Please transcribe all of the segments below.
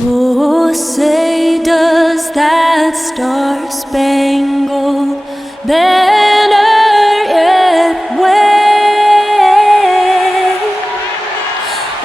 Oh, say does that star-spangled banner yet wave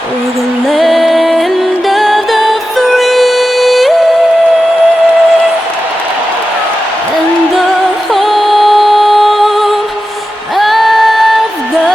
o'er the land of the free and the home of the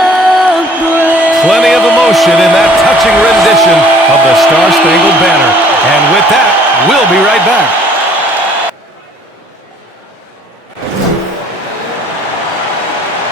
brave? Plenty of emotion in that touching rendition of the Star-Spangled Banner. And with that, we'll be right back.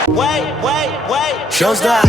Wait. Showstop.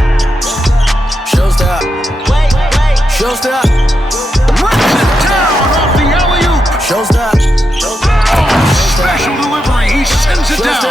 Showstop. Rips it down off the alley-oop. Showstop. Special delivery. He sends it down.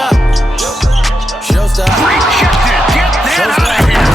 Showstop. Rejected. Get that out of here.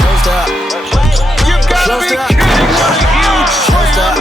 Showstop. You've got to be kidding. What a huge slam.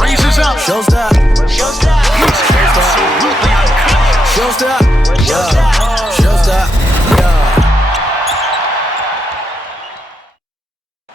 Raises up. Showstop. He's absolutely unconscious. Showstop. Showstop.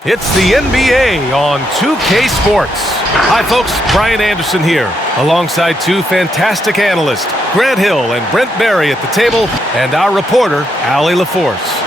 It's the NBA on 2K Sports. Hi folks, Brian Anderson here, alongside two fantastic analysts, Grant Hill and Brent Barry at the table, and our reporter, Allie LaForce.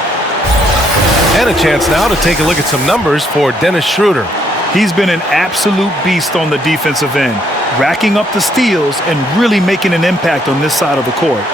And a chance now to take a look at some numbers for Dennis Schroeder. He's been an absolute beast on the defensive end, racking up the steals and really making an impact on this side of the court.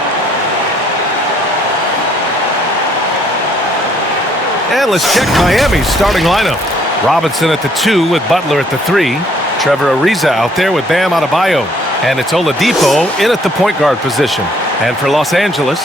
And let's check Miami's starting lineup. Robinson at the 2 with Butler at the 3. Trevor Ariza out there with Bam Adebayo. And it's Oladipo in at the point guard position. And for Los Angeles,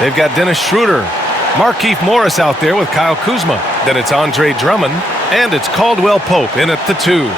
they've got Dennis Schroeder. Markieff Morris out there with Kyle Kuzma. Then it's Andre Drummond. And it's Caldwell Pope in at the 2.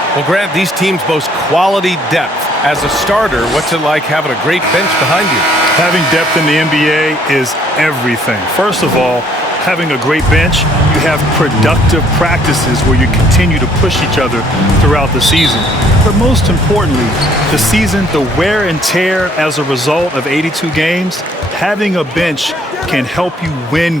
Well, Grant, these teams boast quality depth. As a starter, what's it like having a great bench behind you? Having depth in the NBA is everything. First of all, having a great bench, you have productive practices where you continue to push each other throughout the season. But most importantly, the season, the wear and tear as a result of 82 games, having a bench can help you win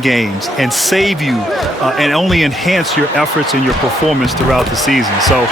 games and save you and only enhance your efforts and your performance throughout the season. So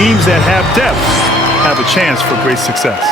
teams that have depth have a chance for great success.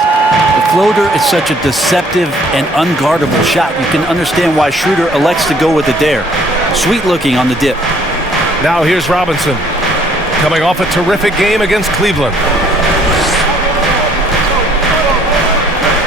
The floater is such a deceptive and unguardable shot. You can understand why Schroeder elects to go with the dare. Sweet looking on the dip. Now here's Robinson, coming off a terrific game against Cleveland.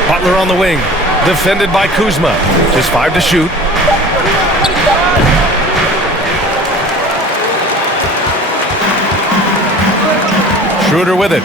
Butler on the wing, defended by Kuzma. Just 5 to shoot. Schroeder with it.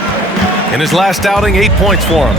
In his last outing, 8 points for him.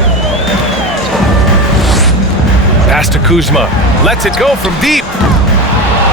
Pass to Kuzma. Lets it go from deep.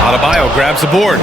Adebayo grabs the board.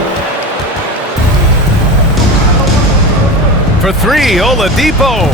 For 3, Oladipo.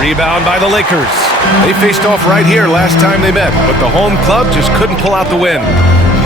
Rebound by the Lakers. They faced off right here last time they met, but the home club just couldn't pull out the win.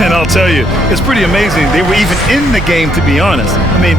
And I'll tell you, it's pretty amazing. They were even in the game, to be honest. I mean,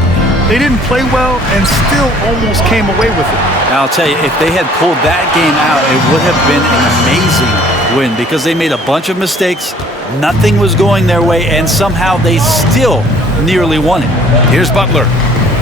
they didn't play well and still almost came away with it. And I'll tell you, if they had pulled that game out, it would have been an amazing win because they made a bunch of mistakes. Nothing was going their way, and somehow they still nearly won it. Here's Butler,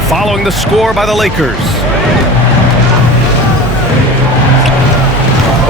following the score by the Lakers.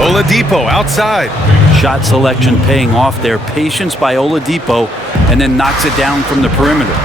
Oladipo outside. Shot selection paying off there. Patience by Oladipo, and then knocks it down from the perimeter.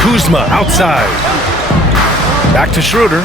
Kuzma outside. Back to Schroeder.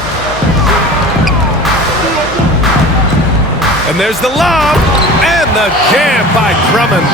And there's the lob. And the jam by Drummond.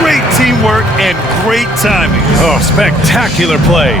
Great teamwork and great timing. Oh, spectacular play.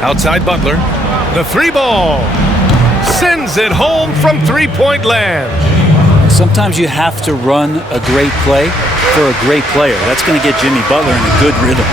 Outside Butler. The 3-ball. Sends it home from three-point land. Sometimes you have to run a great play for a great player. That's going to get Jimmy Butler in a good rhythm.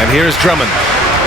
And here's Drummond,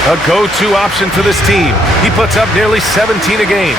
a go-to option for this team. He puts up nearly 17 a game.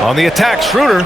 On the attack, Schroeder,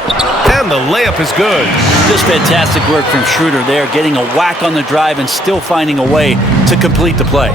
and the layup is good. Just fantastic work from Schroeder there, getting a whack on the drive and still finding a way to complete the play.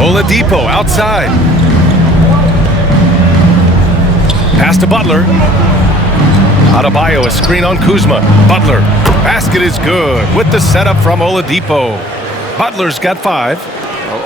Oladipo outside. Pass to Butler. Adebayo, a screen on Kuzma. Butler. Basket is good with the setup from Oladipo. Butler's got 5.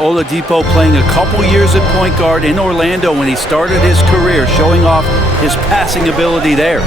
Oladipo playing a couple years at point guard in Orlando when he started his career, showing off his passing ability there.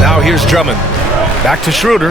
Now here's Drummond. Back to Schroeder.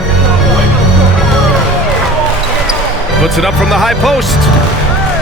Puts it up from the high post.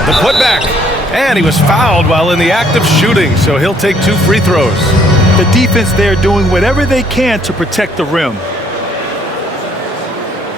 The putback. And he was fouled while in the act of shooting, so he'll take 2 free throws. The defense there doing whatever they can to protect the rim.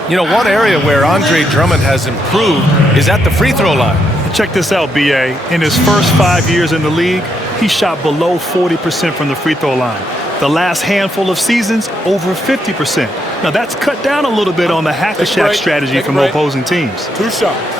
You know, one area where Andre Drummond has improved is at the free throw line. Check this out, B.A. In his first 5 years in the league, he shot below 40% from the free throw line. The last handful of seasons, over 50%. Now, that's cut down a little bit on the hack-a-shack strategy from opposing teams. 2 shots.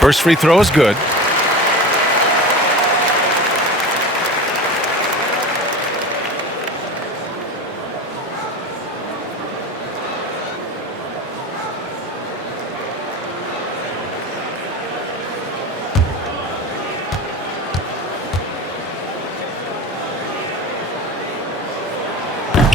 First free throw is good.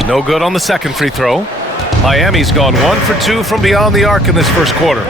No good on the second free throw. Miami's gone 1 for 2 from beyond the arc in this first quarter.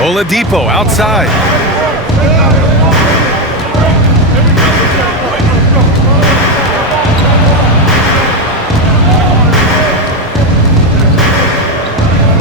Oladipo outside.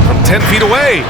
From 10 feet away.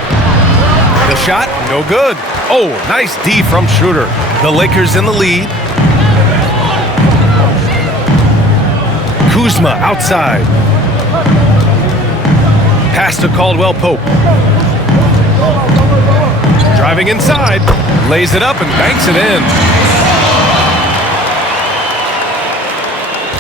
The shot, no good. Oh, nice D from Schroeder. The Lakers in the lead. Kuzma outside. Pass to Caldwell Pope. Driving inside, lays it up and banks it in.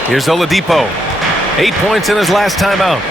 Here's Oladipo. 8 points in his last time out.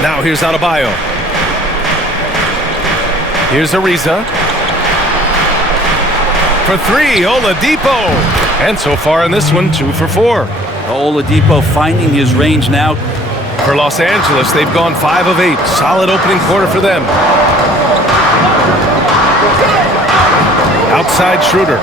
Now here's Adebayo. Here's Ariza. For 3, Oladipo. And so far in this one, 2 for 4. Oladipo finding his range now. For Los Angeles, they've gone 5 of 8. Solid opening quarter for them. Outside Schroeder.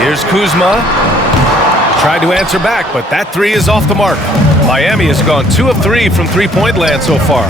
Here's Kuzma. Tried to answer back, but that 3 is off the mark. Miami has gone 2 of 3 from three-point land so far.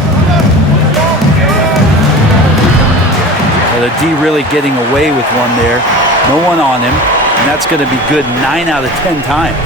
The D really getting away with one there. No one on him, and that's going to be good 9 out of 10 times.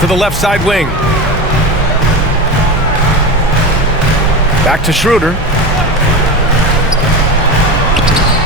To the left side wing. Back to Schroeder.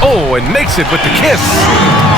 Oh, and makes it with the kiss.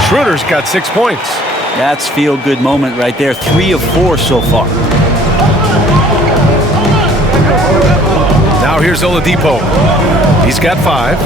Schroeder's got 6 points. That's feel-good moment right there. 3 of 4 so far. Now here's Oladipo. He's got 5.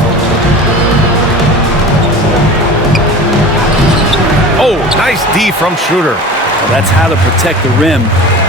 Oh, nice D from Schroeder. Well, that's how to protect the rim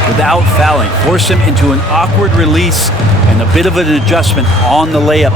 without fouling. Force him into an awkward release and a bit of an adjustment on the layup.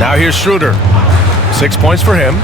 Now here's Schroeder. 6 points for him.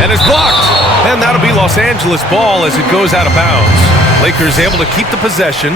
And it's blocked. And that'll be Los Angeles ball as it goes out of bounds. Lakers able to keep the possession.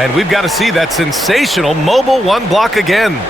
And we've got to see that sensational mobile 1 block again.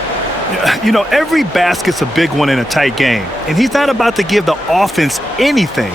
You know, every basket's a big one in a tight game. And he's not about to give the offense anything.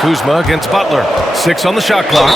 Kuzma against Butler. 6 on the shot clock.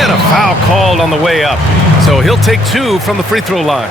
And a foul called on the way up. So he'll take 2 from the free throw line.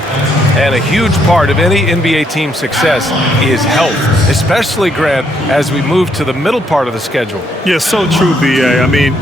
And a huge part of any NBA team's success is health, especially, Grant, as we move to the middle part of the schedule. Yeah, so true, B.A. I mean,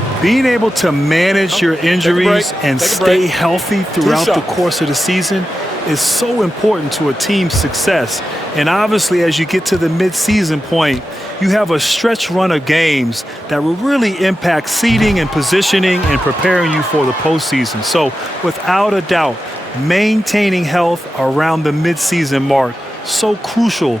being able to manage your injuries and stay healthy throughout the course of the season is so important to a team's success. And obviously, as you get to the mid-season point, you have a stretch run of games that will really impact seeding and positioning and preparing you for the postseason. So without a doubt, maintaining health around the mid-season mark, so crucial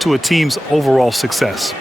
to a team's overall success.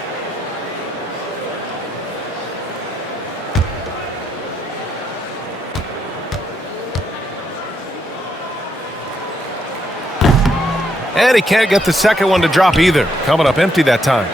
And he can't get the second one to drop either. Coming up empty that time.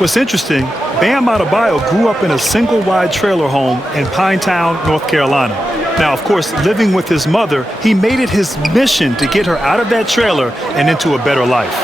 What's interesting, Bam Adebayo grew up in a single-wide trailer home in Pinetown, North Carolina. Now, of course, living with his mother, he made it his mission to get her out of that trailer and into a better life.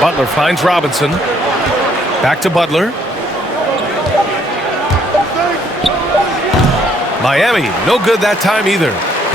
Butler finds Robinson. Back to Butler. Miami, no good that time either.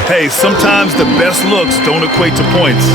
Hey, sometimes the best looks don't equate to points.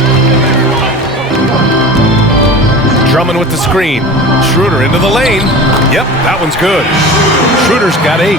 Drummond with the screen. Schroeder into the lane. Yep, that one's good. Schroeder's got 8.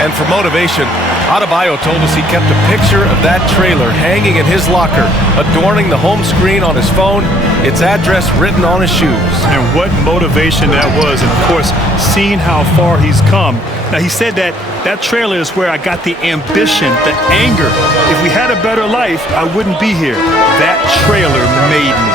And for motivation, Adebayo told us he kept a picture of that trailer hanging in his locker, adorning the home screen on his phone, its address written on his shoes. And what motivation that was, and of course, seeing how far he's come. Now, he said that that trailer is where I got the ambition, the anger. If we had a better life, I wouldn't be here. That trailer made me.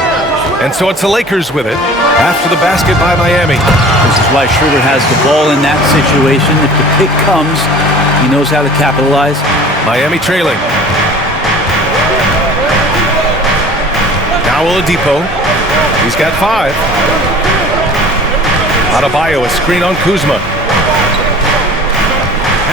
And so it's the Lakers with it after the basket by Miami. This is why Schroeder has the ball in that situation. If the pick comes, he knows how to capitalize. Miami trailing. Now Oladipo. He's got 5. Adebayo, a screen on Kuzma.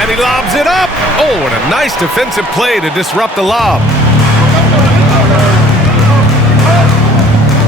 And he lobs it up. Oh, and a nice defensive play to disrupt the lob.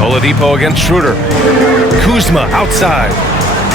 Oladipo against Schroeder. Kuzma outside.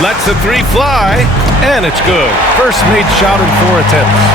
Lets the 3 fly, and it's good. First made shot in 4 attempts.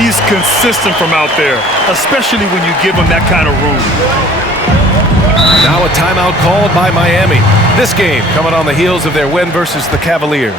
He's consistent from out there, especially when you give him that kind of room. Now a timeout called by Miami. This game coming on the heels of their win versus the Cavaliers.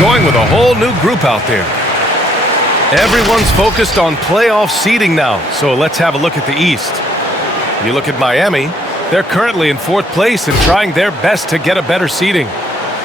Going with a whole new group out there. Everyone's focused on playoff seeding now, so let's have a look at the East. You look at Miami, they're currently in 4th place and trying their best to get a better seeding.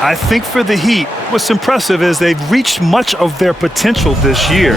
I think for the Heat, what's impressive is they've reached much of their potential this year.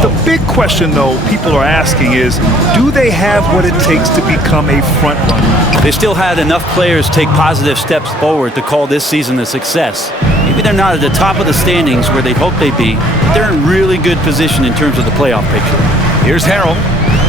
The big question, though, people are asking is, do they have what it takes to become a front runner? They still had enough players take positive steps forward to call this season a success. Maybe they're not at the top of the standings where they'd hope they'd be, but they're in really good position in terms of the playoff picture. Here's Harrell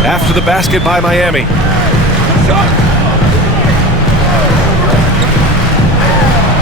after the basket by Miami.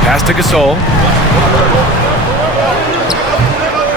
Pass to Gasol.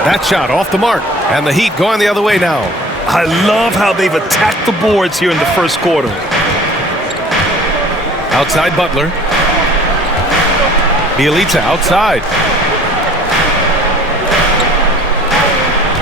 That shot off the mark, and the Heat going the other way now. I love how they've attacked the boards here in the first quarter. Outside Butler. Bielitsa outside.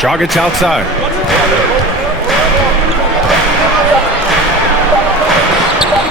Dragic outside.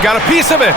Got a piece of it.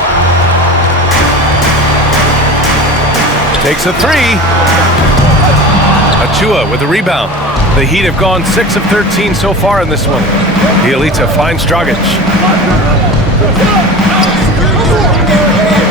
Takes a 3. Achua with the rebound. The Heat have gone 6 of 13 so far in this one. Bielitsa finds Dragic.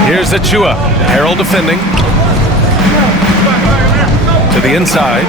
Here's Achua. Harrell defending. To the inside.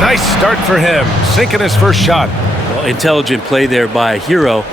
Nice start for him. Sinking his first shot. Well, intelligent play there by Hero.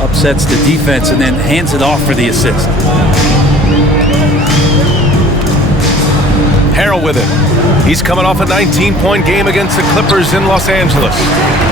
Upsets the defense and then hands it off for the assist. Harrell with it. He's coming off a 19-point game against the Clippers in Los Angeles.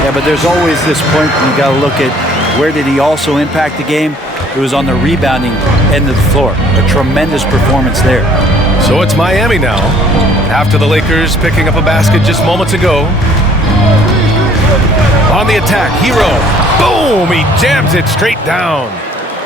Yeah, but there's always this point you got to look at where did he also impact the game. It was on the rebounding end of the floor. A tremendous performance there. So it's Miami now, after the Lakers picking up a basket just moments ago. On the attack, Hero. Boom! He jams it straight down.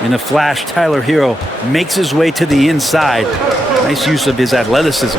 In a flash, Tyler Hero makes his way to the inside. Nice use of his athleticism.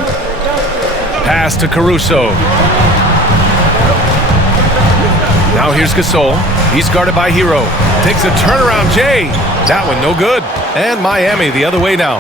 Pass to Caruso. Now here's Gasol. He's guarded by Hero. Takes a turnaround J. That one no good. And Miami the other way now.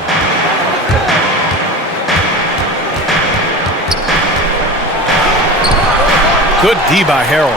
Good D by Harrell.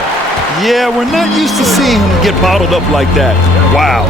Yeah, we're not used to seeing him get bottled up like that. Wow.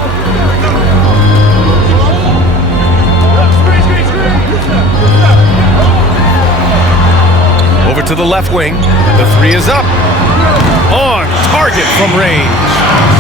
Over to the left wing. The three is up. On target from range.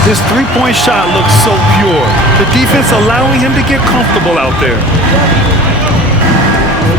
This three-point shot looks so pure. The defense allowing him to get comfortable out there.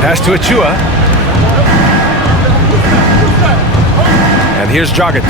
Pass to Achua. And here's Dragic.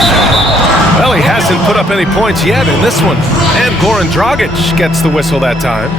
Well, he hasn't put up any points yet in this one. And Goran Dragic gets the whistle that time.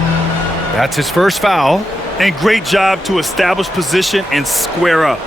That's his first foul. And great job to establish position and square up.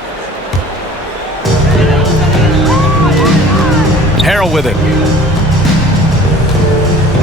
Harrell with it.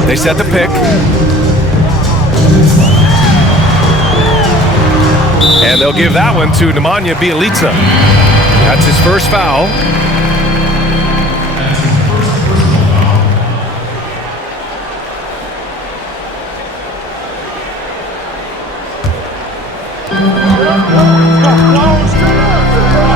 They set the pick. And they'll give that one to Nemanja Bjelica. That's his first foul.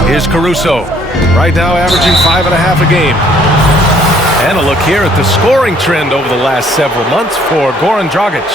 Here's Caruso. Right now averaging 5.5 a game. And a look here at the scoring trend over the last several months for Goran Dragic.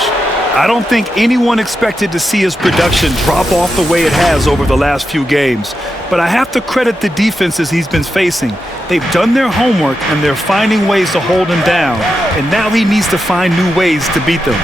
I don't think anyone expected to see his production drop off the way it has over the last few games. But I have to credit the defenses he's been facing. They've done their homework and they're finding ways to hold him down. And now he needs to find new ways to beat them.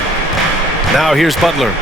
Now here's Butler.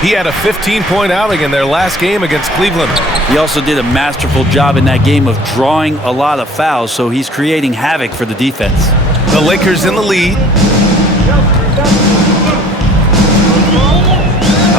He had a 15-point outing in their last game against Cleveland. He also did a masterful job in that game of drawing a lot of fouls, so he's creating havoc for the defense. The Lakers in the lead.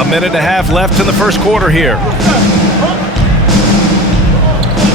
A minute and a half left in the first quarter here.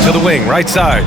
To the wing, right side.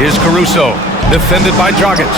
Here's Caruso, defended by Dragic.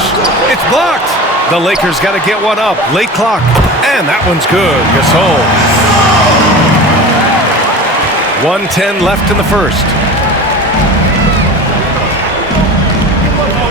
It's blocked. The Lakers got to get one up. Late clock. And that one's good. Gasol. 1:10 left in the first.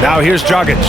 Now here's Dragic.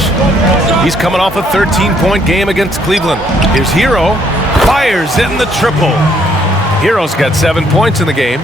He's coming off a 13-point game against Cleveland. Here's Hero. Fires in the triple. Hero's got 7 points in the game.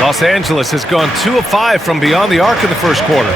Los Angeles has gone 2 of 5 from beyond the arc in the first quarter.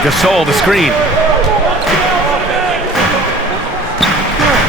Gasol, the screen.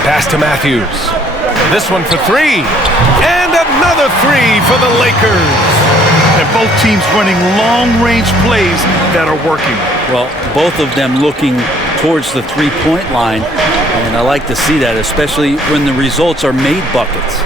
Pass to Matthews. This one for three. And another three for the Lakers. And both teams running long-range plays that are working. Well, both of them looking towards the three-point line. And I like to see that, especially when the results are made buckets.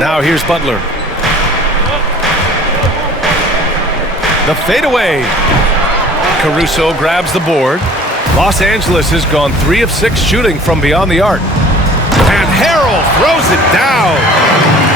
Now here's Butler. The fadeaway. Caruso grabs the board. Los Angeles has gone 3 of 6 shooting from beyond the arc. And Harrell throws it down.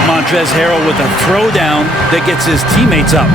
Montrezl Harrell with a throwdown that gets his teammates up.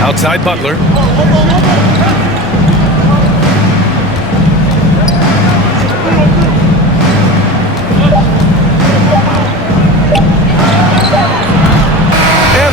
Outside Butler.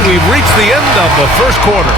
We've reached the end of the first quarter.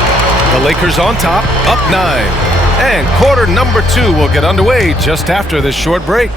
The Lakers on top, up 9. And quarter number 2 will get underway just after this short break.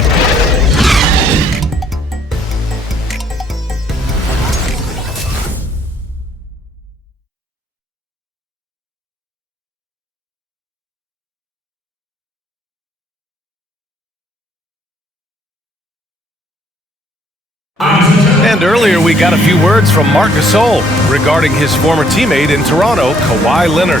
And earlier we got a few words from Marc Gasol regarding his former teammate in Toronto, Kawhi Leonard.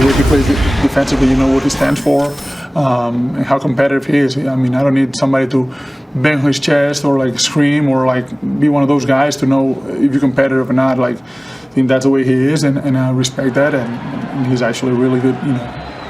The way he plays defensively, you know what he stands for, and how competitive he is. I mean, I don't need somebody to bang his chest or like scream or like be one of those guys to know if you're competitive or not. Like, I think that's the way he is, and I respect that. And he's actually a really good,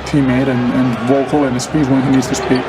teammate and vocal and speaks when he needs to speak.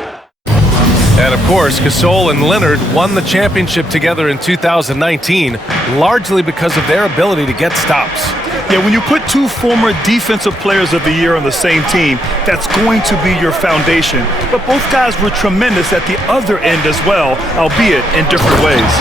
And of course, Gasol and Leonard won the championship together in 2019, largely because of their ability to get stops. Yeah, when you put two former Defensive Players of the Year on the same team, that's going to be your foundation. But both guys were tremendous at the other end as well, albeit in different ways.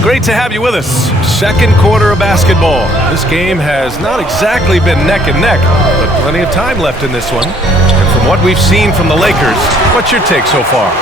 Great to have you with us. Second quarter of basketball. This game has not exactly been neck and neck, but plenty of time left in this one. And from what we've seen from the Lakers, what's your take so far?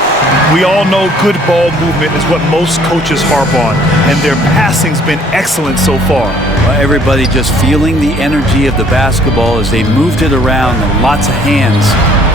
We all know good ball movement is what most coaches harp on, and their passing's been excellent so far. Well, everybody just feeling the energy of the basketball as they moved it around, and lots of hands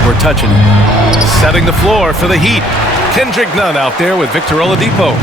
were touching it. Setting the floor for the Heat. Kendrick Nunn out there with Victor Oladipo.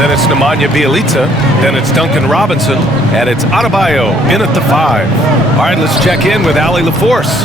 Then it's Nemanja Bjelica. Then it's Duncan Robinson. And it's Adebayo in at the 5. All right, let's check in with Allie LaForce.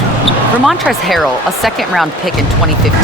For Montrezl Harrell, a second-round pick in 2015,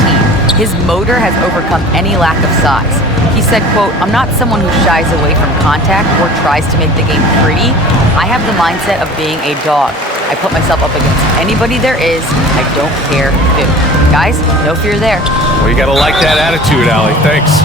his motor has overcome any lack of size. He said, quote, "I'm not someone who shies away from contact or tries to make the game pretty. I have the mindset of being a dog. I put myself up against anybody there is. I don't care who." Guys, no fear there. Well, you got to like that attitude, Allie. Thanks.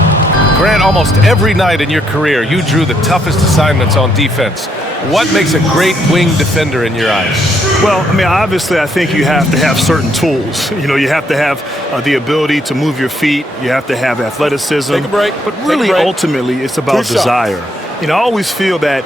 Grant, almost every night in your career, you drew the toughest assignments on defense. What makes a great wing defender in your eyes? Well, I mean, obviously, I think you have to have certain tools. You have to have the ability to move your feet. You have to have athleticism. Take a break. But really, ultimately, it's about desire. I always feel that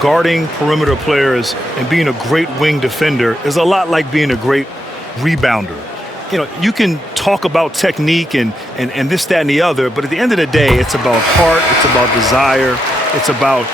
guarding perimeter players and being a great wing defender is a lot like being a great rebounder. You can talk about technique and this, that, and the other, but at the end of the day, it's about heart, it's about desire, it's about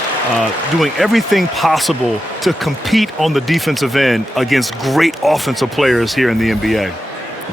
doing everything possible to compete on the defensive end against great offensive players here in the NBA.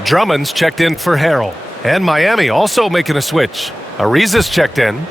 Drummond's checked in for Harrell. And Miami also making a switch. Ariza's checked in.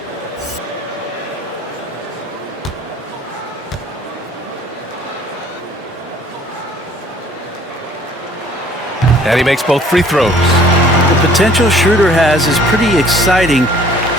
And he makes both free throws. The potential Schroeder has is pretty exciting.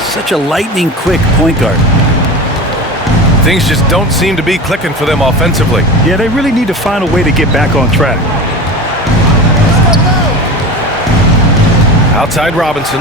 Such a lightning-quick point guard. Things just don't seem to be clicking for them offensively. Yeah, they really need to find a way to get back on track. Outside Robinson.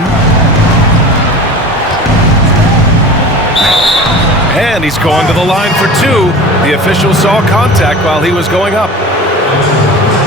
And he's going to the line for 2. The official saw contact while he was going up.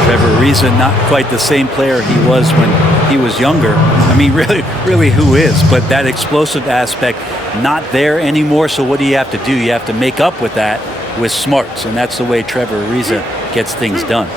Trevor Ariza, not quite the same player he was when he was younger. I mean, really who is? But that explosive aspect, not there anymore. So what do you have to do? You have to make up with that with smarts. And that's the way Trevor Ariza gets things done.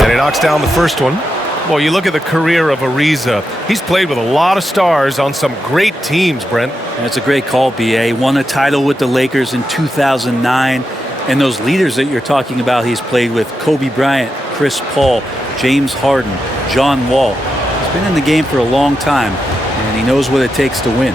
And he knocks down the first one. Well, you look at the career of Ariza. He's played with a lot of stars on some great teams, Brent. That's a great call, B.A. Won a title with the Lakers in 2009. And those leaders that you're talking about he's played with, Kobe Bryant, Chris Paul, James Harden, John Wall. He's been in the game for a long time, and he knows what it takes to win.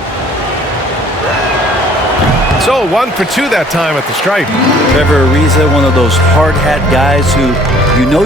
So 1 for 2 that time at the stripe. Trevor Ariza, one of those hard hat guys who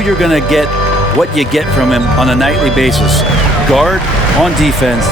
you're going to get what you get from him on a nightly basis. Guard on defense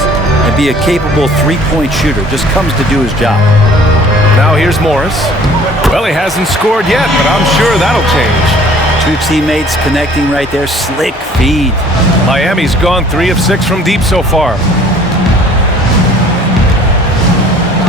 and be a capable three-point shooter. Just comes to do his job. Now here's Morris. Well, he hasn't scored yet, but I'm sure that'll change. Two teammates connecting right there. Slick feed. Miami's gone 3 of 6 from deep so far.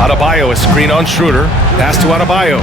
Adebayo, a screen on Schroeder. Pass to Adebayo.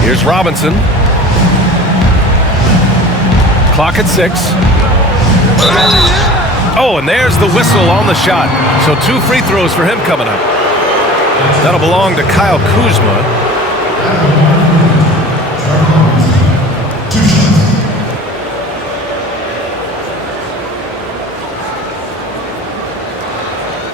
Here's Robinson. Clock at 6. Oh, and there's the whistle on the shot. So 2 free throws for him coming up. That'll belong to Kyle Kuzma.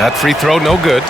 That free throw, no good.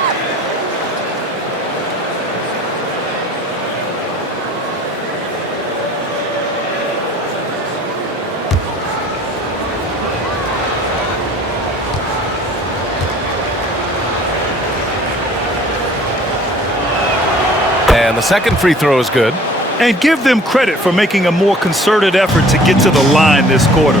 And the second free throw is good. And give them credit for making a more concerted effort to get to the line this quarter.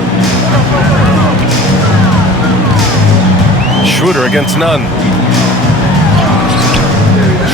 Schroeder against Nunn.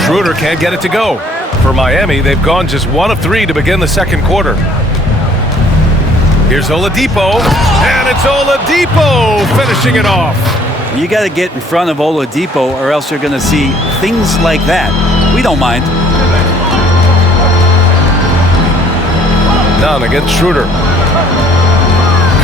Schroeder can't get it to go. For Miami, they've gone just 1 of 3 to begin the second quarter. Here's Oladipo, and it's Oladipo finishing it off. You got to get in front of Oladipo or else you're going to see things like that. We don't mind. Nunn against Schroeder.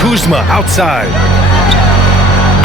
Kuzma outside.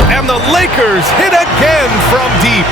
And the Lakers hit again from deep.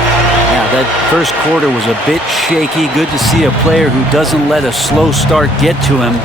Yeah, that first quarter was a bit shaky. Good to see a player who doesn't let a slow start get to him.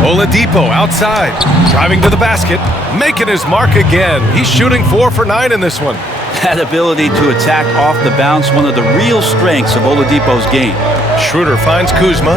Oladipo outside, driving to the basket, making his mark again. He's shooting 4 for 9 in this one. That ability to attack off the bounce, one of the real strengths of Oladipo's game. Schroeder finds Kuzma.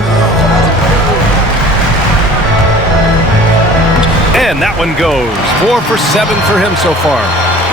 And that one goes. 4 for 7 for him so far.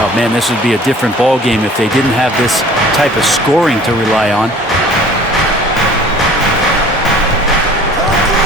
Oh man, this would be a different ball game if they didn't have this type of scoring to rely on.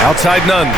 Outside Nunn.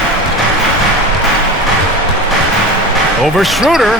Over Schroeder.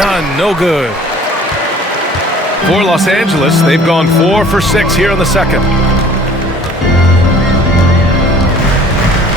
Nunn, no good. For Los Angeles, they've gone 4 for 6 here in the second.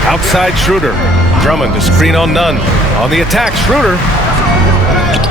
Outside Schroeder. Drummond to screen on Nunn. On the attack, Schroeder.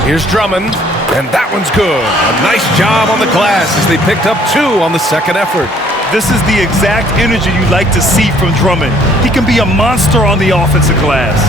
Here's Drummond, and that one's good. A nice job on the glass as they picked up 2 on the second effort. This is the exact energy you like to see from Drummond. He can be a monster on the offensive glass.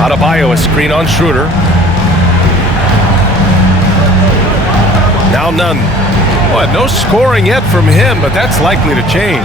Adebayo a screen on Schroeder. Now Nunn. Well, no scoring yet from him, but that's likely to change.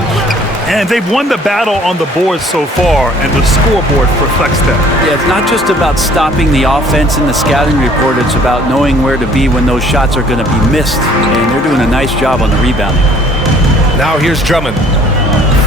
And they've won the battle on the board so far, and the scoreboard reflects that. Yeah, it's not just about stopping the offense in the scouting report. It's about knowing where to be when those shots are going to be missed. And they're doing a nice job on the rebounding. Now here's Drummond.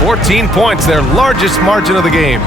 14 points, their largest margin of the game.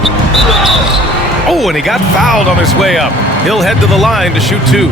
Oh, and he got fouled on his way up. He'll head to the line to shoot 2.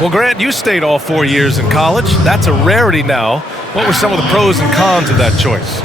Well, Grant, you stayed all 4 years in college. That's a rarity now. What were some of the pros and cons of that choice?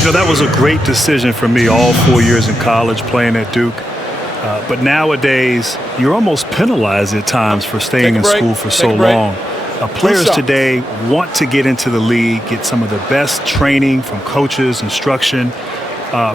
You know, that was a great decision for me, all 4 years in college playing at Duke. But nowadays, you're almost penalized at times for staying in school for so long. Players today want to get into the league, get some of the best training from coaches, instruction.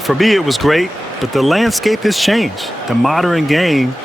For me, it was great, but the landscape has changed. The modern game,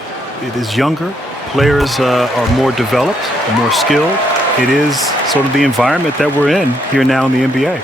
it is younger. Players are more developed, more skilled. It is sort of the environment that we're in here now in the NBA.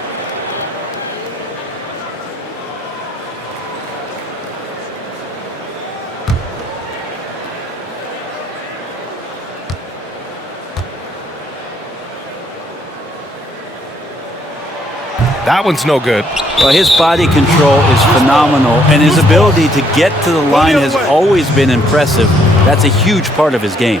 That one's no good. Well, his body control is phenomenal, and his ability to get to the line has always been impressive. That's a huge part of his game.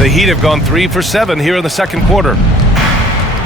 The Heat have gone 3 for 7 here in the second quarter.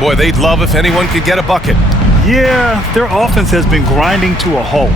Boy, they'd love if anyone could get a bucket. Yeah, their offense has been grinding to a halt.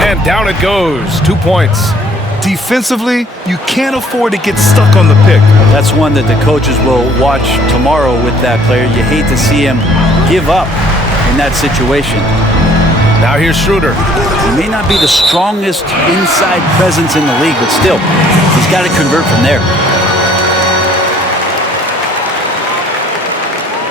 And down it goes. 2 points. Defensively, you can't afford to get stuck on the pick. That's one that the coaches will watch tomorrow with that player. You hate to see him give up in that situation. Now here's Schroeder. He may not be the strongest inside presence in the league, but still, he's got to convert from there.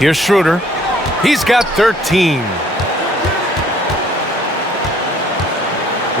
Here's Schroeder. He's got 13.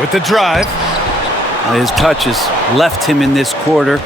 With the drive. His touch has left him in this quarter.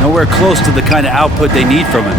Nowhere close to the kind of output they need from him.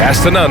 Pass to Nunn.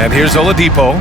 And here's Oladipo.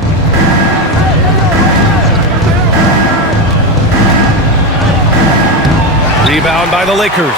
Rebound by the Lakers.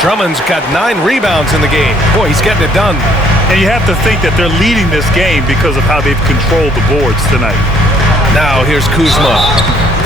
Drummond's got 9 rebounds in the game. Boy, he's getting it done. And you have to think that they're leading this game because of how they've controlled the boards tonight. Now here's Kuzma.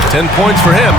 10 points for him.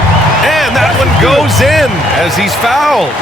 And that one goes in as he's fouled.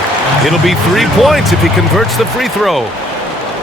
It'll be 3 points if he converts the free throw.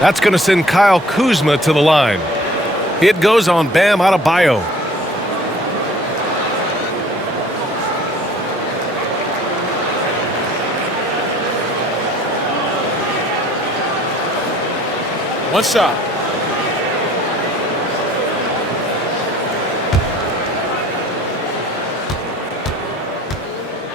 That's going to send Kyle Kuzma to the line. It goes on Bam Adebayo. One shot.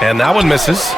And that one misses.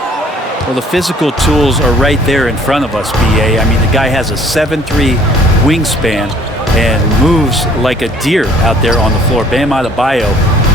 Well, the physical tools are right there in front of us, BA. I mean, the guy has a 7'3" wingspan and moves like a deer out there on the floor. Bam Adebayo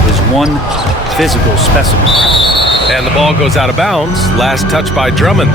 is one physical specimen. And the ball goes out of bounds. Last touch by Drummond.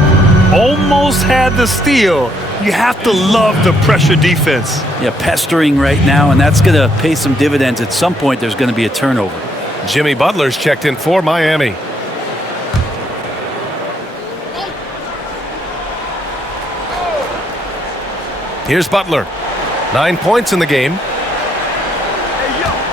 Almost had the steal. You have to love the pressure defense. Yeah, pestering right now, and that's going to pay some dividends. At some point, there's going to be a turnover. Jimmy Butler's checked in for Miami. Here's Butler. 9 points in the game.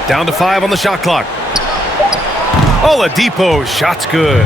Down to 5 on the shot clock. Oladipo, shot's good.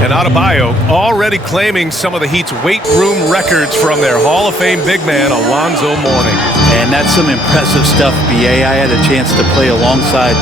And Adebayo already claiming some of the Heat's weight room records from their Hall of Fame big man, Alonzo Mourning. And that's some impressive stuff, BA. I had a chance to play alongside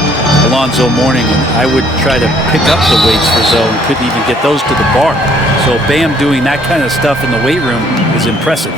Alonzo Mourning, and I would try to pick up the weights for zone. Couldn't even get those to the bar. So Bam doing that kind of stuff in the weight room is impressive.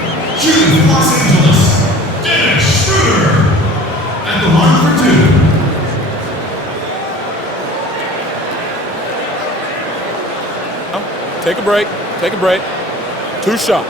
Take a break. Take a break. 2 shots.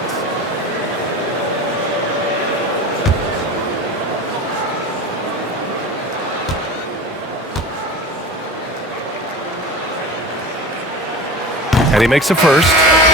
And he makes a first.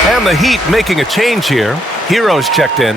And the Heat making a change here. Hero's checked in.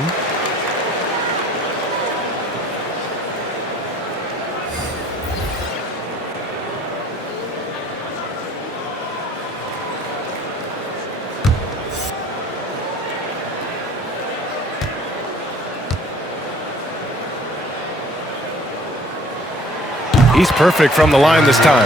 He's perfect from the line this time.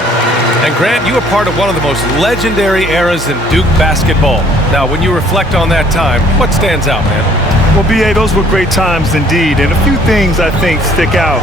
And Grant, you were part of one of the most legendary eras in Duke basketball. Now, when you reflect on that time, what stands out, man? Well, BA, those were great times indeed. And a few things I think stick out.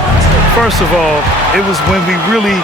First of all, it was when we really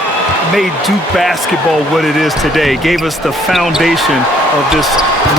made Duke basketball what it is today, gave us the foundation of this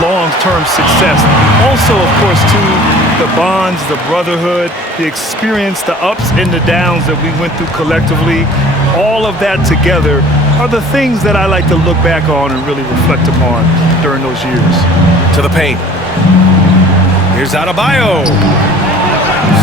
long-term success. Also, of course, too, the bonds, the brotherhood, the experience, the ups and the downs that we went through collectively, all of that together are the things that I like to look back on and really reflect upon during those years. To the paint. Here's Adebayo.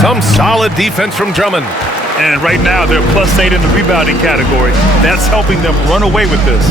Some solid defense from Drummond. And right now, they're +8 in the rebounding category. That's helping them run away with this.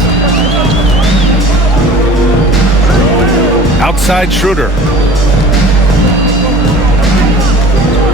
Outside Schroeder.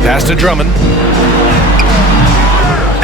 Pass to Drummond.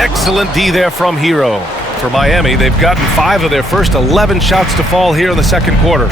Excellent D there from Hero. For Miami, they've gotten 5 of their first 11 shots to fall here in the second quarter.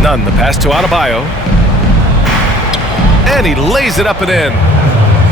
None. The pass to Adebayo. And he lays it up and in.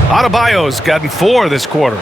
Adebayo's gotten 4 this quarter.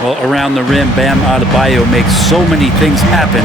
Well, around the rim, Bam Adebayo makes so many things happen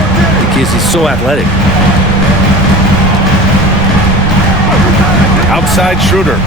because he's so athletic. Outside Schroeder.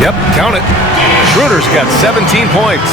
Yep, count it. Schroeder's got 17 points.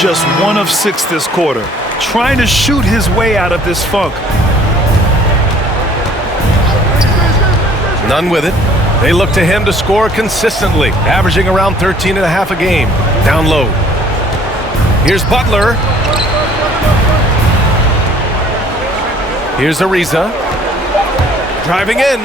Just 1 of 6 this quarter. Trying to shoot his way out of this funk. None with it. They look to him to score consistently, averaging around 13.5 a game. Down low. Here's Butler. Here's Ariza. Driving in.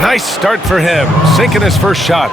Nice start for him. Sinking his first shot.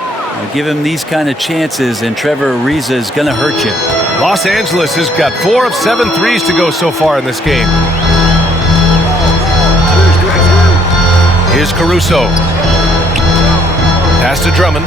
Give him these kind of chances, and Trevor Ariza is going to hurt you. Los Angeles has got 4 of 7 threes to go so far in this game. Here's Caruso. Pass to Drummond.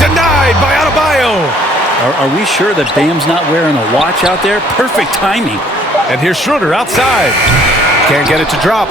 Denied Adebayo. Are we sure that Bam's not wearing a watch out there? Perfect timing. And here's Schroeder outside. Can't get it to drop.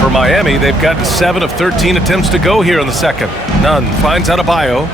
For Miami, they've gotten 7 of 13 attempts to go here in the second. Nunn finds Adebayo.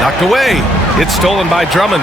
Knocked away. It's stolen by Drummond.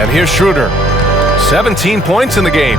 And here's Schroeder. 17 points in the game.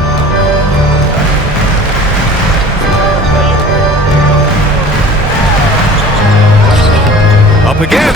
Up again.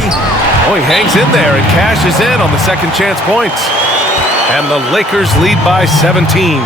Oh, he hangs in there and cashes in on the second chance points. And the Lakers lead by 17.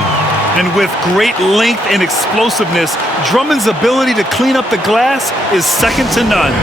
And with great length and explosiveness, Drummond's ability to clean up the glass is second to none.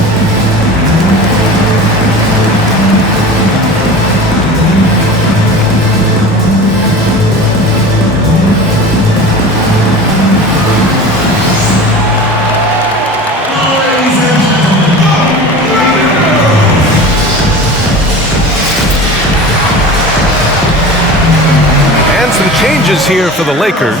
Changes here for the Lakers.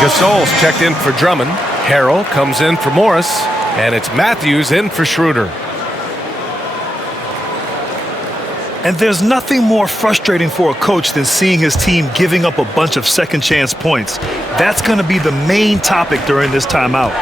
Gasol's checked in for Drummond. Harrell comes in for Morris. And it's Matthews in for Schroeder. And there's nothing more frustrating for a coach than seeing his team giving up a bunch of second chance points. That's going to be the main topic during this timeout.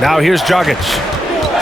Now here's Dragic.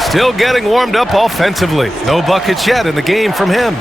Still getting warmed up offensively. No buckets yet in the game from him.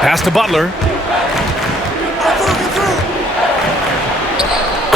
Pass to Butler.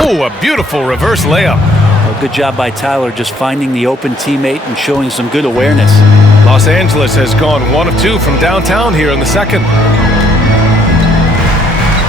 Oh, a beautiful reverse layup. Well, good job by Tyler just finding the open teammate and showing some good awareness. Los Angeles has gone 1 of 2 from downtown here in the second.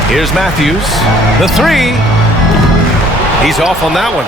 Here's Matthews. The 3. He's off on that one.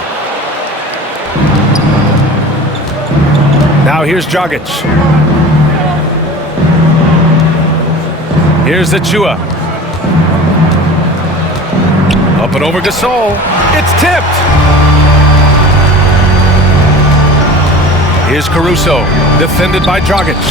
Now here's Dragic. Here's Achua. Up and over Gasol. It's tipped. Here's Caruso, defended by Dragic.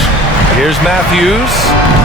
Here's Matthews.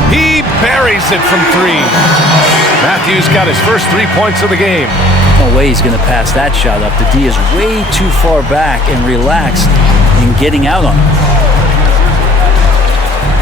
He buries it from 3. Matthews got his first 3 points of the game. No way he's going to pass that shot up. The D is way too far back and relaxed in getting out on it.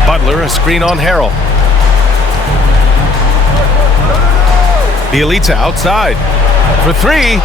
Butler, a screen on Harrell. Bielitsa outside for 3.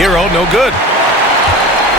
Hero, no good.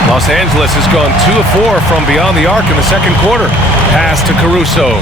Los Angeles has gone 2 of 4 from beyond the arc in the second quarter. Pass to Caruso.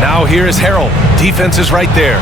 Now here is Harrell. Defense is right there.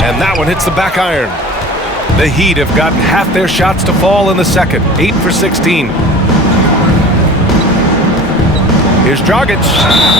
And that one hits the back iron. The Heat have gotten half their shots to fall in the second. 8 for 16. Here's Dragic.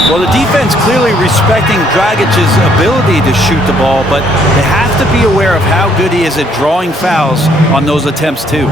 Well, the defense clearly respecting Dragic's ability to shoot the ball, but they have to be aware of how good he is at drawing fouls on those attempts too.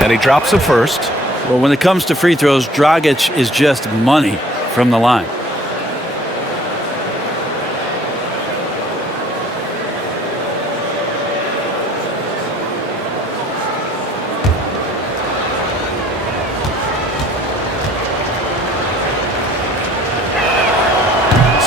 And he drops the first. Well, when it comes to free throws, Dragic is just money from the line.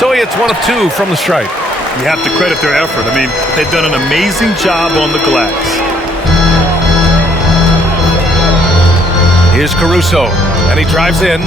So he hits 1 of 2 from the stripe. You have to credit their effort. I mean, they've done an amazing job on the glass. Here's Caruso, and he drives in.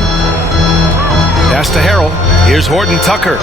Pass to Harrell. Here's Horton Tucker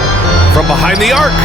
from behind the arc.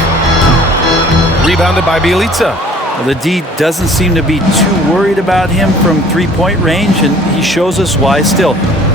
Rebounded by Bielitsa. Well, the D doesn't seem to be too worried about him from three-point range, and he shows us why still.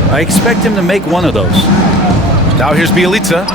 I expect him to make one of those. Now here's Bielitsa.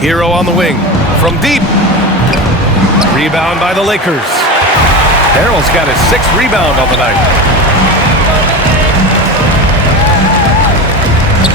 Hero on the wing from deep. Rebound by the Lakers. Harrell's got his 6th rebound on the night.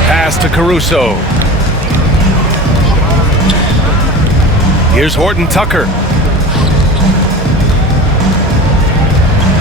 Pass to Caruso. Here's Horton Tucker.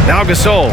Now Gasol.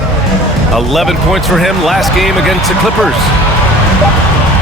11 points for him last game against the Clippers.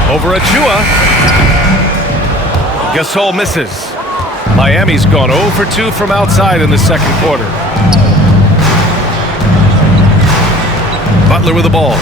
Over Achua. Gasol misses. Miami's gone 0 for 2 from outside in the second quarter. Butler with the ball.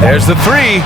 There's the 3.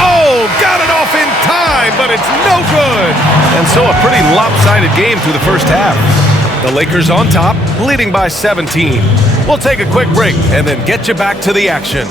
Oh, got it off in time, but it's no good. And so a pretty lopsided game through the first half. The Lakers on top, leading by 17. We'll take a quick break and then get you back to the action.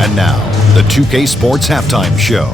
And now, the 2K Sports Halftime Show.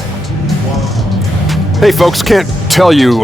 Hey folks, can't tell you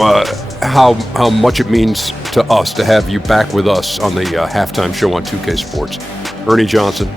how much it means to us to have you back with us on the halftime show on 2K Sports. Ernie Johnson,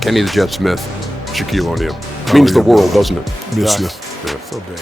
Kenny the Jet Smith, Shaquille O'Neal. Means the world, doesn't it? Miss you. Yeah. So big.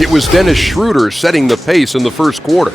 It was Dennis Schroeder setting the pace in the first quarter.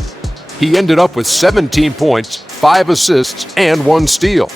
He ended up with 17 points, 5 assists, and 1 steal.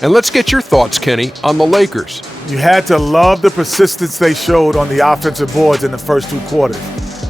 And let's get your thoughts, Kenny, on the Lakers. You had to love the persistence they showed on the offensive boards in the first 2 quarters.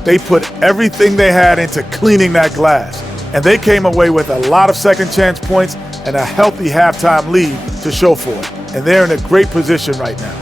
They put everything they had into cleaning that glass. And they came away with a lot of second chance points and a healthy halftime lead to show for it. And they're in a great position right now.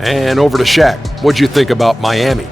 And over to Shaq. What'd you think about Miami?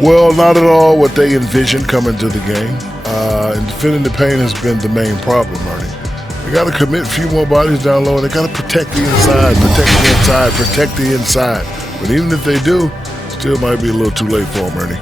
Well, not at all what they envisioned coming to the game. And defending the paint has been the main problem, Ernie. They got to commit a few more bodies down low, and they got to protect the inside, protect the inside. But even if they do, still might be a little too late for them, Ernie.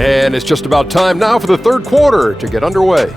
And it's just about time now for the third quarter to get underway.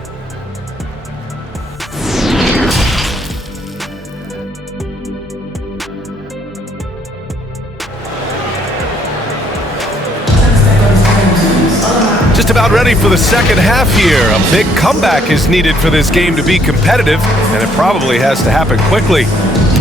Just about ready for the second half here. A big comeback is needed for this game to be competitive, and it probably has to happen quickly.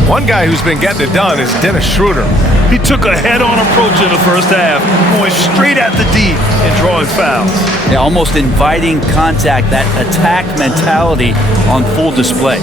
One guy who's been getting it done is Dennis Schroeder. He took a head-on approach in the first half, going straight at the D and drawing fouls. Yeah, almost inviting contact, that attack mentality on full display.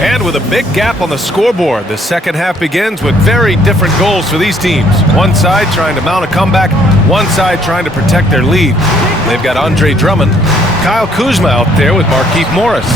And with a big gap on the scoreboard, the second half begins with very different goals for these teams. One side trying to mount a comeback, one side trying to protect their lead. They've got Andre Drummond, Kyle Kuzma out there with Markieff Morris.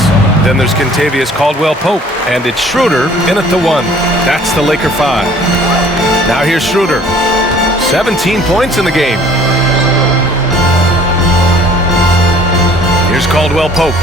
Then there's Kentavious Caldwell-Pope, and it's Schroeder in at the 1. That's the Laker 5. Now here's Schroeder. 17 points in the game. Here's Caldwell-Pope.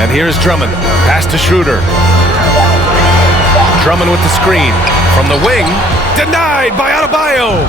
And here's Drummond. Pass to Schroeder. Drummond with the screen. From the wing. Denied by Adebayo.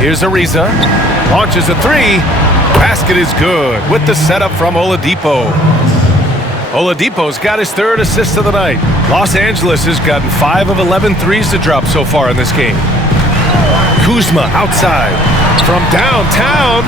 Here's Ariza. Launches a 3. Basket is good with the setup from Oladipo. Oladipo's got his 3rd assist of the night. Los Angeles has gotten 5 of 11 threes to drop so far in this game. Kuzma outside. From downtown.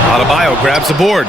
Adebayo grabs the board.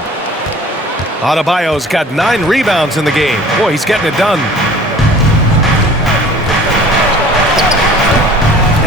Adebayo's got 9 rebounds in the game. Boy, he's getting it done.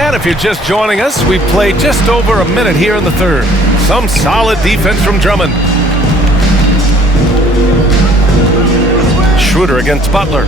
And if you're just joining us, we've played just over a minute here in the third. Some solid defense from Drummond. Schroeder against Butler.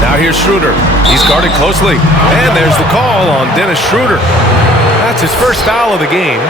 Now here's Schroeder. He's guarded closely. And there's the call on Dennis Schroeder. That's his first foul of the game.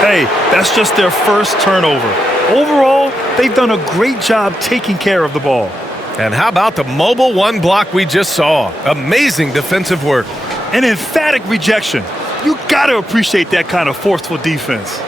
Hey, that's just their first turnover. Overall, they've done a great job taking care of the ball. And how about the mobile 1 block we just saw? Amazing defensive work. An emphatic rejection. You got to appreciate that kind of forceful defense.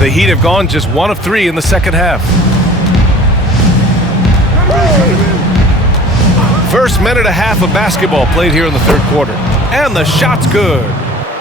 The Heat have gone just 1 of 3 in the second half. First minute and a half of basketball played here in the third quarter. And the shot's good.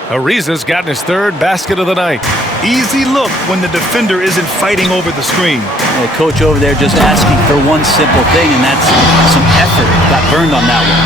Ariza's gotten his third basket of the night. Easy look when the defender isn't fighting over the screen. Well, coach over there just asking for one simple thing, and that's some effort. Got burned on that one.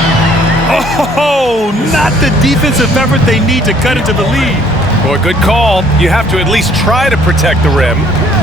Oh, not the defensive effort they need to cut into the lead. Boy, good call. You have to at least try to protect the rim.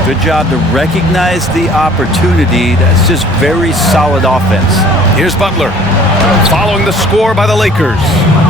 Good job to recognize the opportunity. That's just very solid offense. Here's Butler, following the score by the Lakers.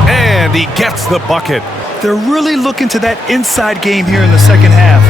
And he gets the bucket. They're really looking to that inside game here in the second half,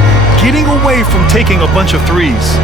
getting away from taking a bunch of threes.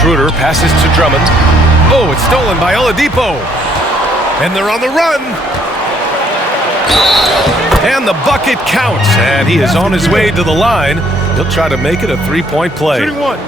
Schroeder passes to Drummond. Oh, it's stolen by Oladipo. And they're on the run. And the bucket counts. And he is on his way to the line. He'll try to make it a three-point play. Shooting one.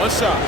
One shot.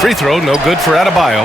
Free throw, no good for Adebayo.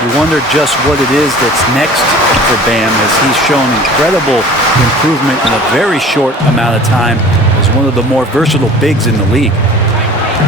You wonder just what it is that's next for Bam, as he's shown incredible improvement in a very short amount of time as one of the more versatile bigs in the league.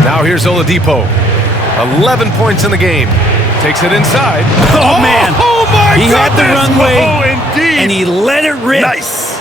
Now here's Oladipo. 11 points in the game. Takes it inside. Oh, man. Oh, my He had the goodness. runway, Oh, indeed. and he let it rip. Nice.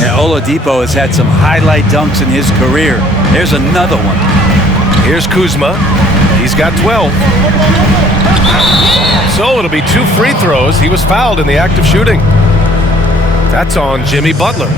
Now, Oladipo has had some highlight dunks in his career. There's another one. Here's Kuzma. He's got 12. So it'll be 2 free throws. He was fouled in the act of shooting. That's on Jimmy Butler.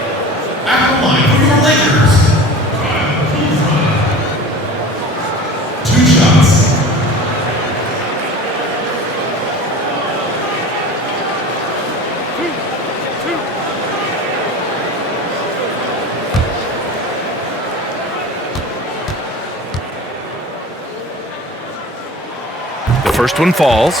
First one falls.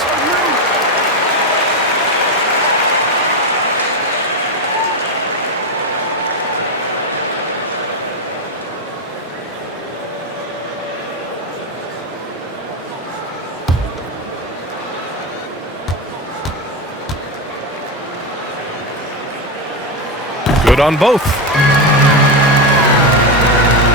Good on both.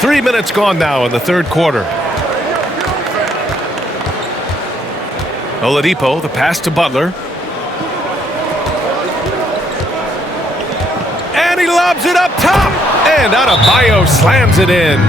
3 minutes gone now in the third quarter. Oladipo, the pass to Butler. And he lobs it up top. And Adebayo slams it in.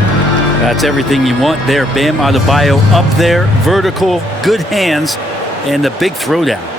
That's everything you want there. Bam Adebayo up there, vertical, good hands, and the big throwdown.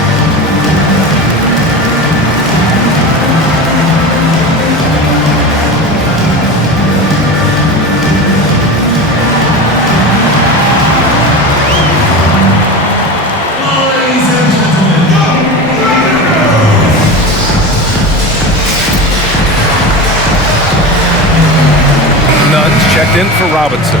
Checked in for Robinson.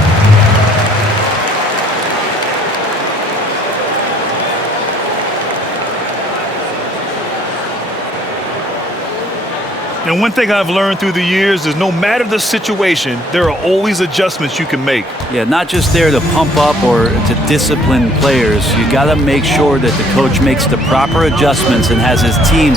And one thing I've learned through the years is no matter the situation, there are always adjustments you can make. Yeah, not just there to pump up or to discipline players. You got to make sure that the coach makes the proper adjustments and has his team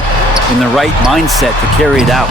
in the right mindset to carry it out.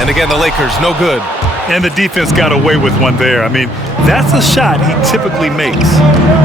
And again, the Lakers, no good. And the defense got away with one there. I mean, that's a shot he typically makes.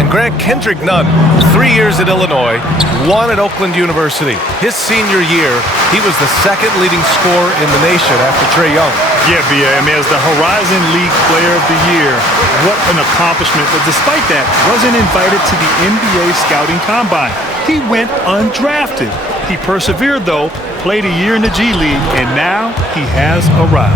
And Grant Kendrick Nunn, 3 years at Illinois, 1 at Oakland University. His senior year, he was the second leading scorer in the nation after Trae Young. Yeah, B.A. I mean, as the Horizon League Player of the Year, what an accomplishment. But despite that, wasn't invited to the NBA Scouting Combine. He went undrafted. He persevered, though, played a year in the G League, and now he has arrived.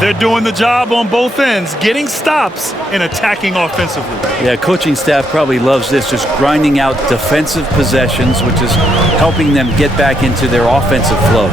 They're doing the job on both ends, getting stops and attacking offensively. Yeah, coaching staff probably loves this, just grinding out defensive possessions, which is helping them get back into their offensive flow.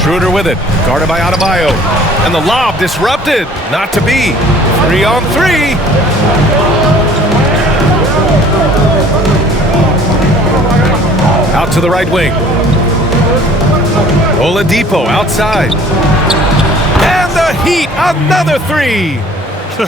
Schroeder with it, guarded by Adebayo. And the lob disrupted, not to be. 3-on-3. Out to the right wing. Oladipo outside. And the Heat, another 3.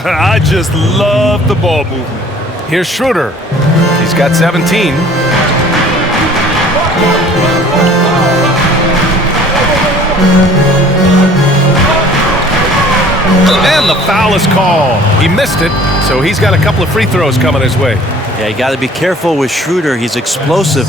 I just love the ball movement. Here's Schroeder. He's got 17. And the foul is called. He missed it, so he's got a couple of free throws coming his way. Yeah, you got to be careful with Schroeder. He's explosive.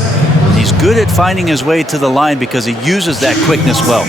He's good at finding his way to the line because he uses that quickness well.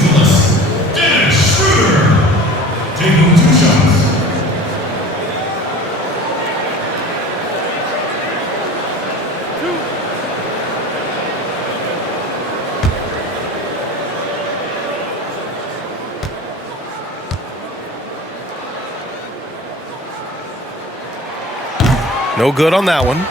No good on that one.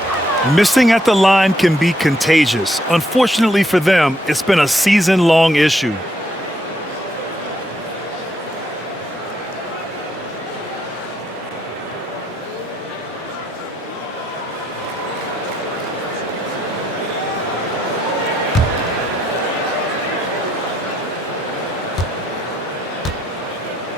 Missing at the line can be contagious. Unfortunately for them, it's been a season-long issue.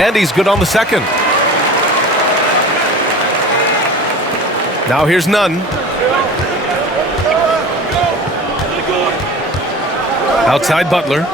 And he's good on the second. Now here's Nunn. Outside Butler.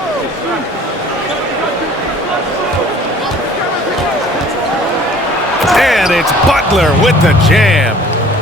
And it's Butler with the jam.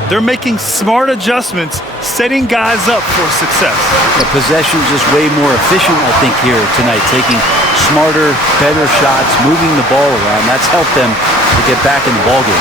They're making smart adjustments, setting guys up for success. The possession's just way more efficient, I think, here tonight, taking smarter, better shots, moving the ball around. That's helped them to get back in the ballgame.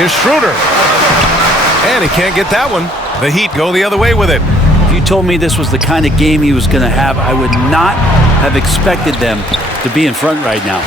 Here's Schroeder. And he can't get that one. The Heat go the other way with it. If you told me this was the kind of game he was going to have, I would not have expected them to be in front right now.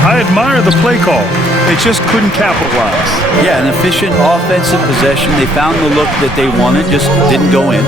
I admire the play call. They just couldn't capitalize. Yeah, an efficient offensive possession. They found the look that they wanted, just didn't go in.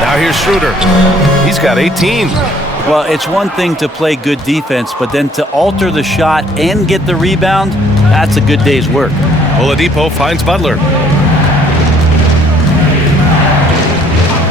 Now here's Schroeder. He's got 18. Well, it's one thing to play good defense, but then to alter the shot and get the rebound, that's a good day's work. Oladipo finds Butler.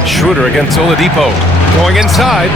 Schroeder against Oladipo. Going inside.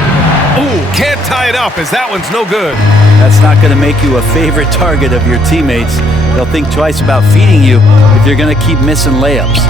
Ooh, can't tie it up as that one's no good. That's not going to make you a favorite target of your teammates. They'll think twice about feeding you if you're going to keep missing layups.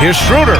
Here's Schroeder.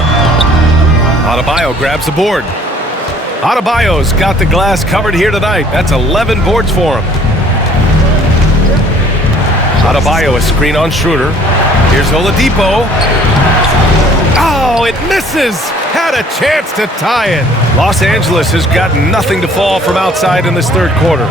Adebayo grabs the board. Adebayo's got the glass covered here tonight. That's 11 boards for him. Adebayo a screen on Schroeder. Here's Oladipo. Oh, it misses. Had a chance to tie it. Los Angeles has got nothing to fall from outside in this third quarter.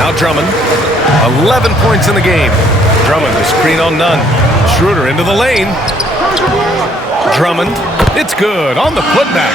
Now Drummond. 11 points in the game. Drummond the screen on Nunn. Schroeder into the lane. Drummond. It's good on the putback.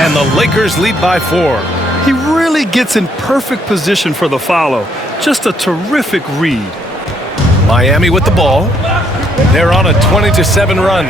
And the Lakers lead by 4. He really gets in perfect position for the follow. Just a terrific read. Miami with the ball. They're on a 20-7 run.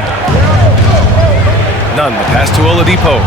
Nunn, the pass to Oladipo.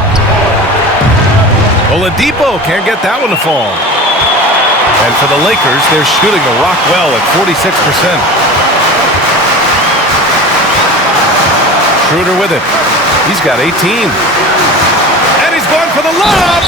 Oladipo can't get that one to fall. And for the Lakers, they're shooting the rock well at 46%. Schroeder with it. He's got 18. And he's going for the lob.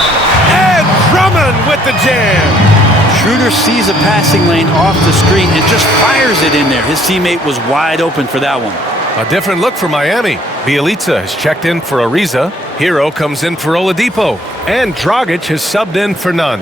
And Drummond with the jam. Schroeder sees a passing lane off the screen and just fires it in there. His teammate was wide open for that one. A different look for Miami. Bielitsa has checked in for Ariza. Hero comes in for Oladipo. And Dragic has subbed in for Nunn.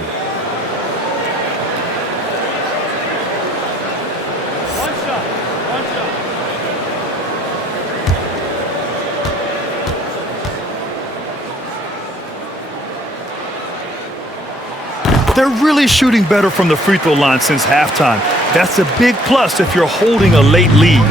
They're really shooting better from the free throw line since halftime. That's a big plus if you're holding a late lead.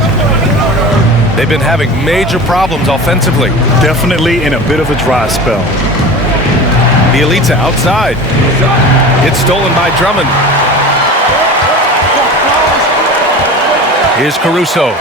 They've been having major problems offensively. Definitely in a bit of a dry spell. Bielitsa outside. It's stolen by Drummond. Here's Caruso.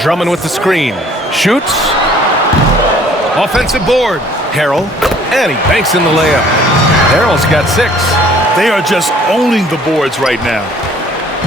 Drummond with the screen. Shoots. Offensive board. Harrell. And he banks in the layup. Harrell's got 6. They are just owning the boards right now.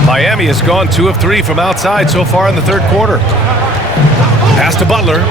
Miami has gone 2 of 3 from outside so far in the third quarter. Pass to Butler.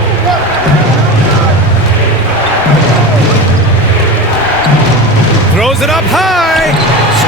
Throws it up high.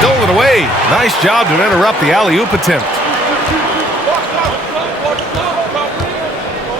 Stolen away. Nice job to interrupt the alley-oop attempt.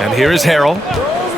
And here is Harrell.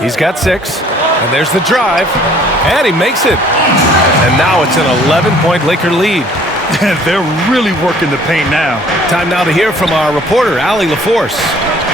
He's got 6. And there's the drive. And he makes it. And now it's an 11-point Laker lead. They're really working the paint now. Time now to hear from our reporter, Allie LaForce.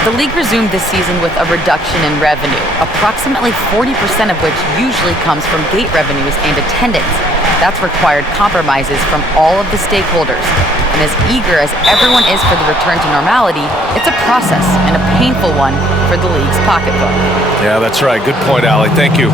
The league resumed this season with a reduction in revenue, approximately 40% of which usually comes from gate revenues and attendance. That's required compromises from all of the stakeholders. And as eager as everyone is for the return to normality, it's a process and a painful one for the league's pocketbook. Yeah, that's right. Good point, Allie. Thank you.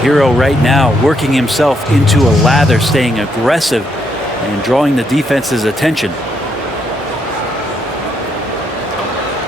Hero right now working himself into a lather, staying aggressive and drawing the defense's attention.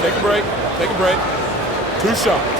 Take a break. Take a break. 2 shots.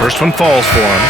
First one falls for him.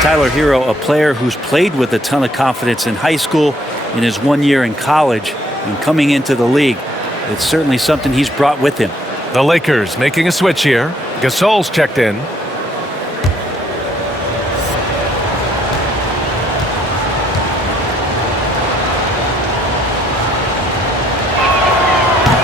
Tyler Hero, a player who's played with a ton of confidence in high school, in his 1 year in college, and coming into the league. It's certainly something he's brought with him. The Lakers making a switch here. Gasol's checked in.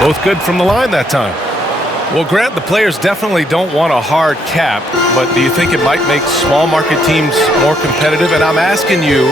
Both good from the line that time. Well, Grant, the players definitely don't want a hard cap, but do you think it might make small market teams more competitive? And I'm asking you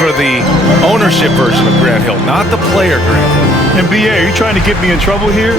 for the ownership version of Grant Hill, not the player Grant Hill. NBA, are you trying to get me in trouble here?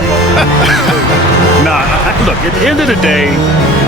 Nah, look, at the end of the day,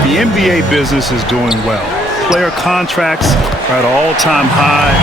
the NBA business is doing well. Player contracts are at an all-time high.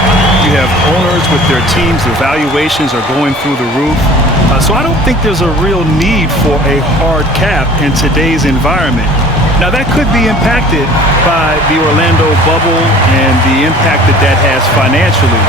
You have owners with their teams, their valuations are going through the roof. So I don't think there's a real need for a hard cap in today's environment. Now, that could be impacted by the Orlando bubble and the impact that that has financially.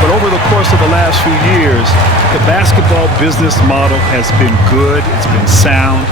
But over the course of the last few years, the basketball business model has been good, it's been sound,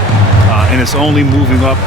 and it's only moving up.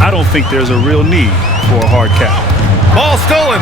I don't think there's a real need for a hard cap. Ball stolen.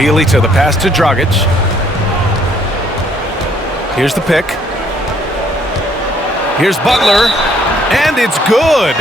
Bielitsa, the pass to Dragic. Here's the pick. Here's Butler. And it's good.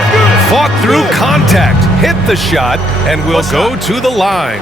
Fought through contact. Hit the shot and will go to the line.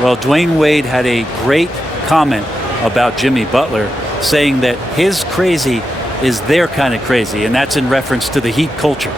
Well, Dwayne Wade had a great comment about Jimmy Butler, saying that his crazy is their kind of crazy, and that's in reference to the Heat culture.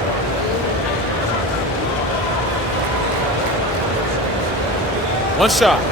One shot.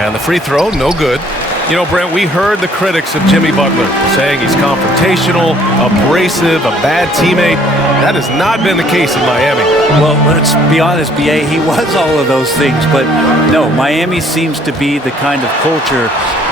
And the free throw, no good. You know, Brent, we heard the critics of Jimmy Butler saying he's confrontational, abrasive, a bad teammate. That has not been the case in Miami. Well, let's be honest, B.A., he was all of those things. But no, Miami seems to be the kind of culture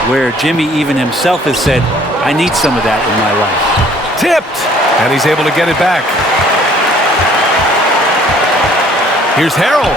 where Jimmy even himself has said, I need some of that in my life. Tipped. And he's able to get it back. Here's Harrell.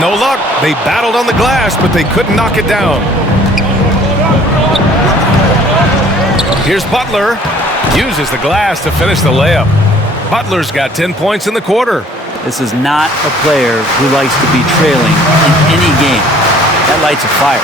No luck. They battled on the glass, but they couldn't knock it down. Here's Butler. Uses the glass to finish the layup. Butler's got 10 points in the quarter. This is not a player who likes to be trailing in any game. That lights a fire.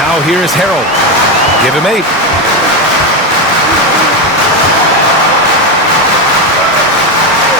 Now here is Harrell. Give him 8.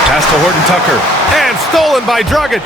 Pass to Horton Tucker. And stolen by Dragic.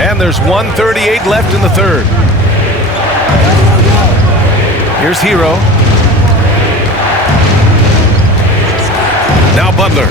And there's 1:38 left in the third. Here's Hero. Now Butler.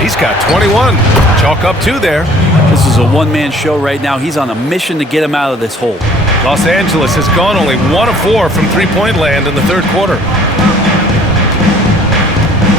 He's got 21. Chalk up 2 there. This is a one-man show right now. He's on a mission to get him out of this hole. Los Angeles has gone only 1 of 4 from three-point land in the third quarter.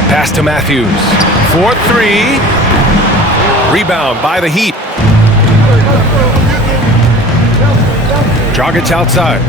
Pass to Matthews. 4-3. Rebound by the Heat. Dragic outside.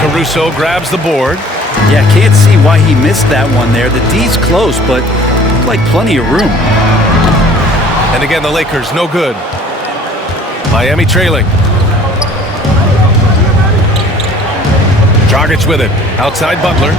Caruso grabs the board. Yeah, can't see why he missed that one there. The D's close, but like plenty of room. And again, the Lakers, no good. Miami trailing. Dragic with it. Outside Butler.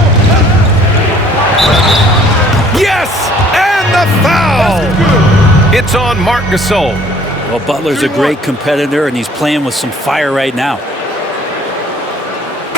Yes! And the foul! It's on Marc Gasol. Well, Butler's a great competitor, and he's playing with some fire right now.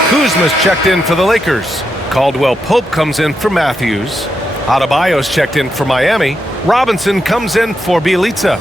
Kuzma's checked in for the Lakers. Caldwell Pope comes in for Matthews. Adebayo's checked in for Miami. Robinson comes in for Bielitsa.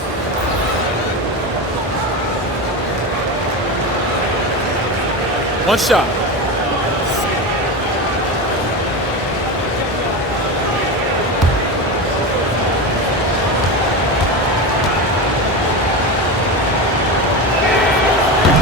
One shot.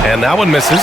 And that one misses.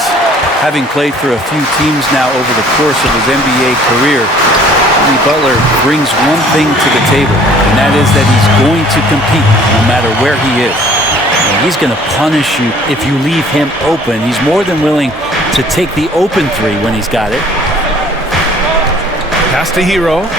Having played for a few teams now over the course of his NBA career, Jimmy Butler brings one thing to the table, and that is that he's going to compete no matter where he is. And he's going to punish you if you leave him open. He's more than willing to take the open 3 when he's got it. Pass to Hero.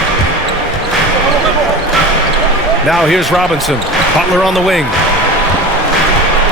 Now here's Robinson. Butler on the wing.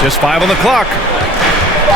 Just 5 on the clock.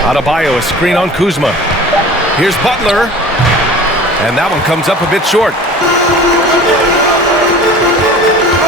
Adebayo, a screen on Kuzma. Here's Butler. And that one comes up a bit short.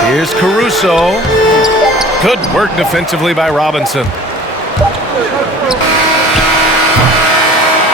Here's Caruso. Good work defensively by Robinson.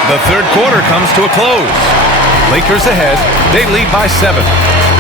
The third quarter comes to a close. Lakers ahead. They lead by 7.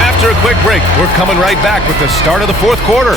After a quick break, we're coming right back with the start of the fourth quarter.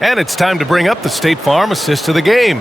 And it's time to bring up the State Farm assist of the game.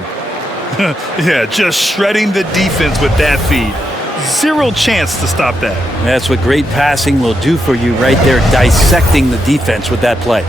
Yeah, just shredding the defense with that feed. Zero chance to stop that. That's what great passing will do for you right there, dissecting the defense with that play.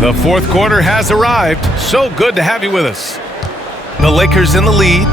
The fourth quarter has arrived. So good to have you with us. The Lakers in the lead,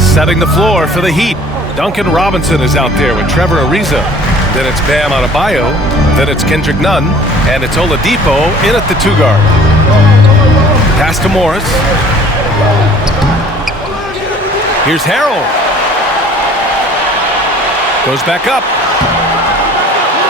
setting the floor for the Heat. Duncan Robinson is out there with Trevor Ariza. Then it's Bam Adebayo. Then it's Kendrick Nunn. And it's Oladipo in at the 2 guard. Pass to Morris. Here's Harrell. Goes back up.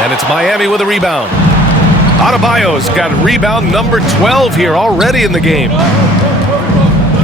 And it's Miami with a rebound. Adebayo's got rebound number 12 here already in the game.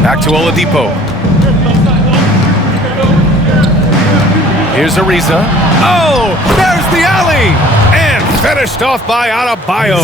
Back to Oladipo. Here's Ariza. Oh, there's the alley! And finished off by Adebayo.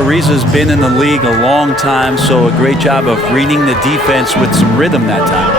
Ariza's been in the league a long time, so a great job of reading the defense with some rhythm that time.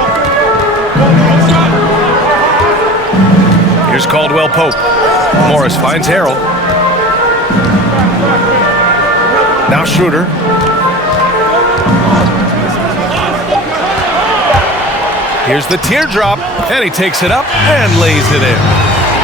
Here's Caldwell Pope. Morris finds Harrell. Now Schroeder. Here's the teardrop, and he takes it up and lays it in.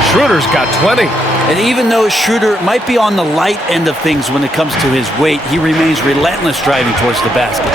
Schroeder's got 20. And even though Schroeder might be on the light end of things when it comes to his weight, he remains relentless driving towards the basket.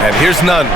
And here's Nunn.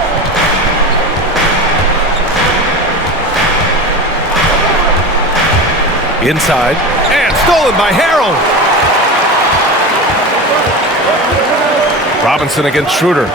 Inside, and stolen by Harrell. Robinson against Schroeder.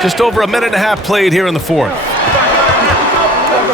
Just over a minute and a half played here in the fourth.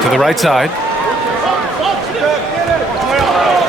To the right side.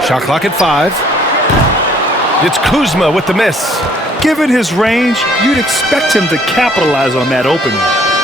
Shot clock at 5. It's Kuzma with the miss. Given his range, you'd expect him to capitalize on that opening.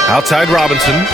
Outside Robinson.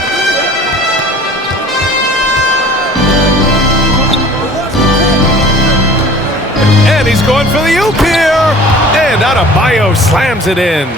And he's going for the oop here. And Adebayo slams it in.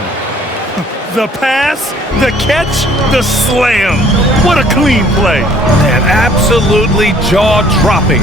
The pass, the catch, the slam. What a clean play. And absolutely jaw-dropping.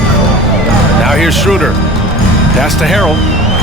Now here's Schroeder. Pass to Harrell.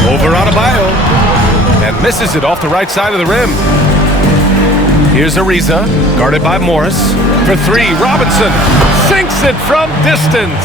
Over Adebayo. And misses it off the right side of the rim. Here's Ariza, guarded by Morris. For 3, Robinson sinks it from distance.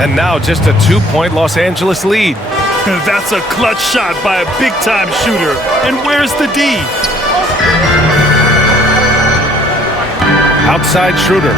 And now just a 2-point Los Angeles lead. That's a clutch shot by a big-time shooter. And where's the D? Outside Schroeder.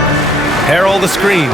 Harrell the screen.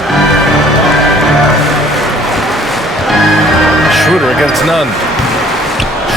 Schroeder against Nunn.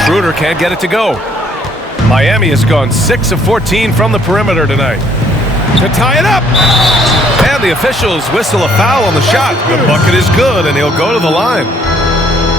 Schroeder can't get it to go. Miami has gone 6 of 14 from the perimeter tonight. To tie it up. And the officials whistle a foul on the shot. The bucket is good, and he'll go to the line.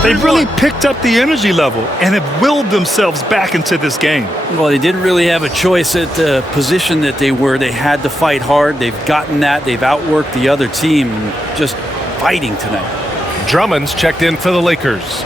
They've really picked up the energy level and have willed themselves back into this game. Well, they didn't really have a choice at the position that they were. They had to fight hard. They've gotten that. They've outworked the other team. Just fighting tonight. Drummond's checked in for the Lakers.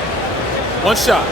One shot.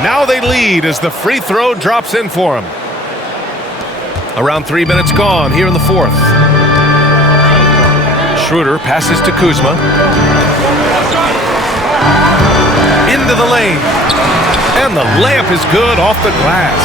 Now they lead as the free throw drops in for them. Around 3 minutes gone here in the fourth. Schroeder passes to Kuzma. Into the lane. And the layup is good off the glass.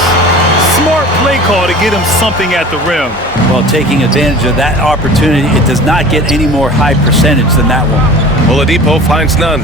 Smart play call to get him something at the rim. Well, taking advantage of that opportunity, it does not get any more high percentage than that one. Oladipo finds Nunn.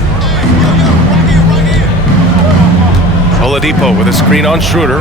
Oladipo with a screen on Schroeder.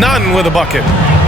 Nunn with a bucket.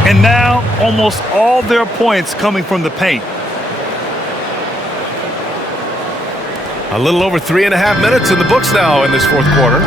And now almost all their points coming from the paint. A little over 3.5 minutes in the books now in this fourth quarter.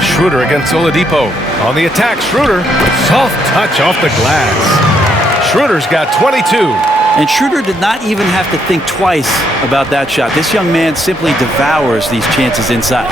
Schroeder against Oladipo. On the attack, Schroeder. Soft touch off the glass. Schroeder's got 22. And Schroeder did not even have to think twice about that shot. This young man simply devours these chances inside.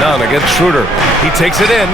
Nunn against Schroeder. He takes it in.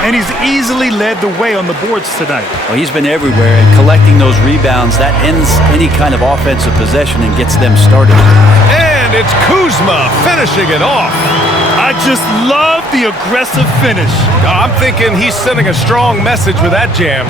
And he's easily led the way on the boards tonight. Well, he's been everywhere, and collecting those rebounds, that ends any kind of offensive possession and gets them started. And it's Kuzma finishing it off. I just love the aggressive finish. I'm thinking he's sending a strong message with that jam.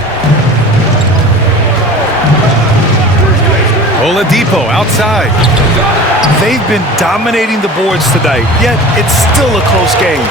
Oladipo outside. They've been dominating the boards tonight, yet it's still a close game.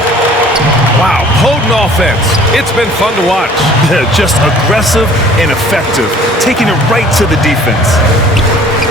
Wow, potent offense. It's been fun to watch. Just aggressive and effective, taking it right to the defense.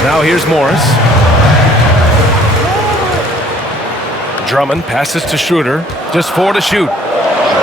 Now here's Morris. Drummond passes to Schroeder. Just 4 to shoot.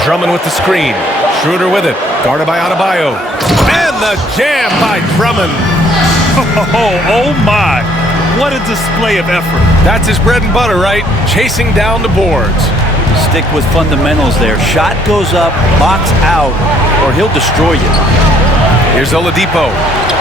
Drummond with the screen. Schroeder with it. Guarded by Adebayo. And the jam by Drummond. Oh my. What a display of effort. That's his bread and butter, right? Chasing down the boards. Stick with fundamentals there. Shot goes up, box out, or he'll destroy you. Here's Oladipo.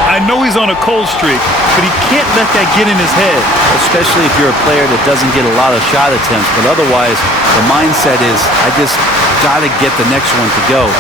I I know he's on a cold streak, but he can't let that get in his head. Especially if you're a player that doesn't get a lot of shot attempts. But otherwise, the mindset is, I just got to get the next one to go.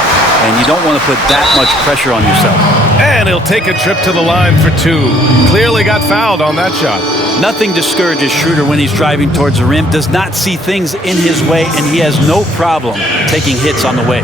And you don't want to put that much pressure on yourself. And he'll take a trip to the line for two. Clearly got fouled on that shot. Nothing discourages Schroeder when he's driving towards the rim, does not see things in his way, and he has no problem taking hits on the way.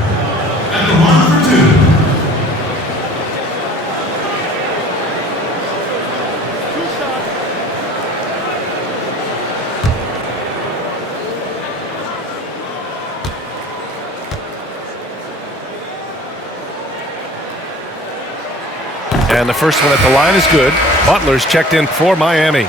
And the first one at the line is good. Butler's checked in for Miami.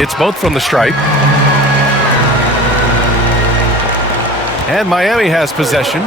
It's both from the stripe. And Miami has possession.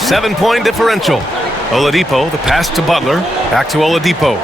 7-point differential. Oladipo, the pass to Butler. Back to Oladipo.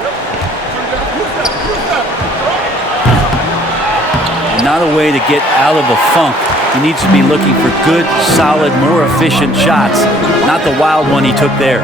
Not a way to get out of a funk. He needs to be looking for good, solid, more efficient shots. Not the wild one he took there.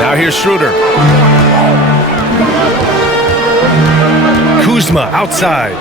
Now here's Schroeder. Kuzma outside.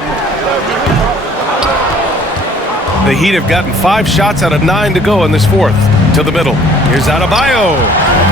The Heat have gotten 5 shots out of 9 to go in this fourth. To the middle. Here's Adebayo.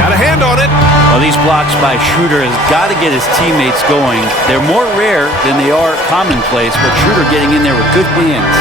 Got a hand on it. Well, these blocks by Schroeder has got to get his teammates going. They're more rare than they are commonplace, but Schroeder getting in there with good hands.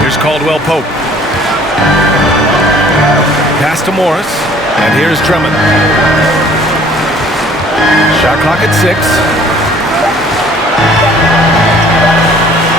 Here's Caldwell Pope. Pass to Morris. And here's Drummond. Shot clock at 6.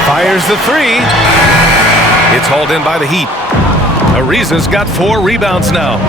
Fires the 3. It's hauled in by the Heat. Ariza's got 4 rebounds now.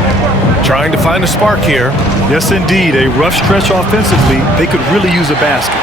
Trying to find a spark here. Yes, indeed. A rough stretch offensively. They could really use a basket.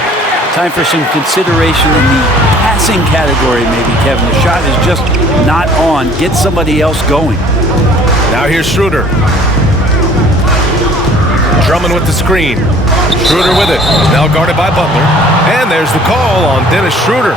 Time for some consideration in the passing category, maybe, Kevin. The shot is just not on. Get somebody else going. Now here's Schroeder. Drummond with the screen. Schroeder with it. Now guarded by Butler. And there's the call on Dennis Schroeder.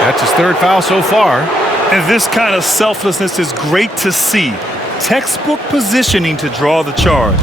That's his 3rd foul so far. And this kind of selflessness is great to see. Textbook positioning to draw the charge.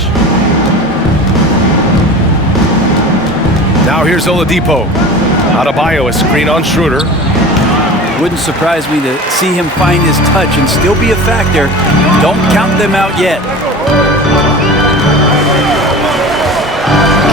Now here's Oladipo. Adebayo, a screen on Schroeder. Wouldn't surprise me to see him find his touch and still be a factor. Don't count them out yet.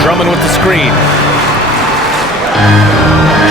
Drummond with the screen.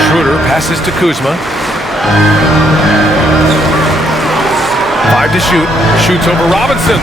Schroeder passes to Kuzma. 5 to shoot. Shoots over Robinson.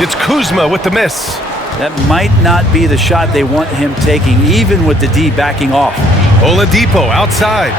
It's Kuzma with the miss. That might not be the shot they want him taking, even with the D backing off. Oladipo outside.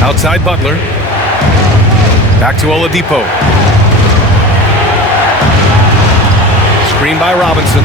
Outside Butler. Back to Oladipo. Screen by Robinson.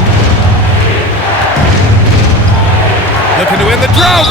Looking to end the drought.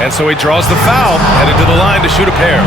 And so he draws the foul, headed to the line to shoot a pair.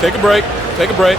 Take a break. Take a break.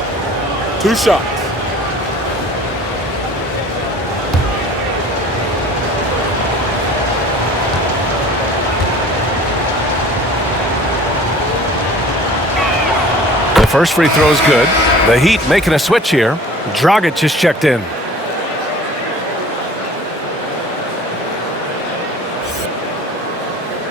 2 shots. The first free throw is good. The Heat making a switch here. Dragic just checked in.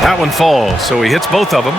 That one falls, so he hits both of them.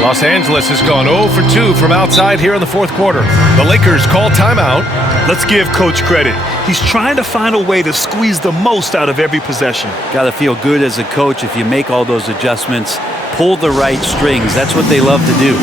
Los Angeles has gone 0 for 2 from outside here in the 4th quarter. The Lakers call timeout. Let's give Coach credit. He's trying to find a way to squeeze the most out of every possession. Got to feel good as a coach if you make all those adjustments. Pull the right strings. That's what they love to do.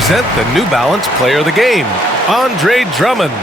present the New Balance Player of the Game, Andre Drummond.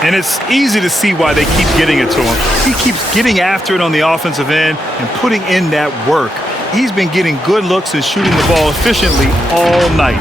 And it's easy to see why they keep getting it to him. He keeps getting after it on the offensive end and putting in that work. He's been getting good looks and shooting the ball efficiently all night.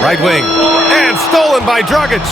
Right wing, and stolen by Dragic.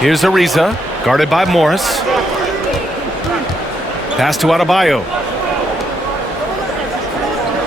Here's Ariza, guarded by Morris. Pass to Adebayo.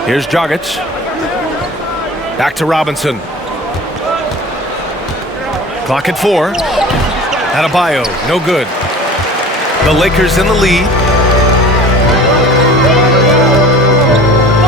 Here's Dragic. Back to Robinson. Clock at 4. Adebayo, no good. The Lakers in the lead.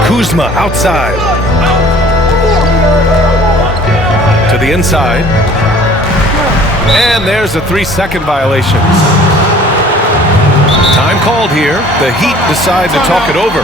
Kuzma outside. To the inside. And there's a 3-second violation. Time called here. The Heat decide to talk it over.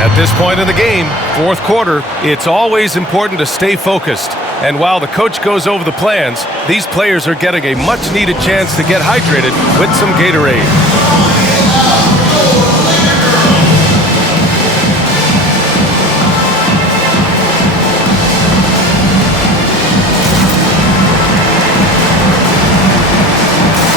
At this point in the game, fourth quarter, it's always important to stay focused. And while the coach goes over the plans, these players are getting a much-needed chance to get hydrated with some Gatorade.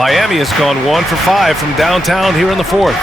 Miami has gone 1 for 5 from downtown here in the fourth.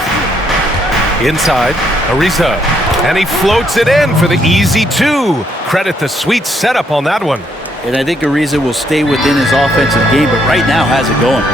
Inside, Ariza, and he floats it in for the easy 2. Credit the sweet setup on that one. And I think Ariza will stay within his offensive game, but right now has it going.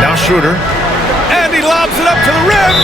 Now Schroeder, and he lobs it up to the rim.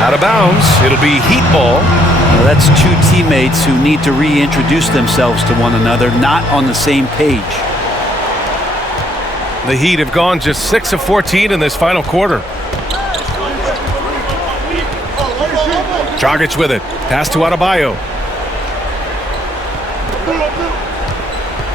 Out of bounds, it'll be Heat ball. Well, that's two teammates who need to reintroduce themselves to one another, not on the same page. The Heat have gone just 6 of 14 in this final quarter. Dragic with it. Pass to Adebayo.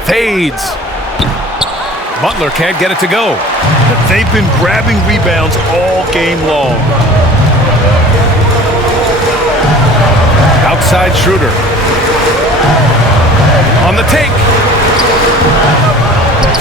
Fades. Butler can't get it to go. They've been grabbing rebounds all game long. Outside Schroeder. On the take.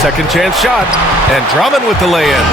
Second chance shot. And Drummond with the lay-in.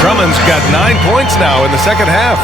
Drummond's got 9 points now in the second half.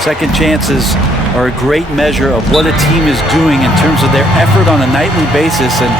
Second chances are a great measure of what a team is doing in terms of their effort on a nightly basis, and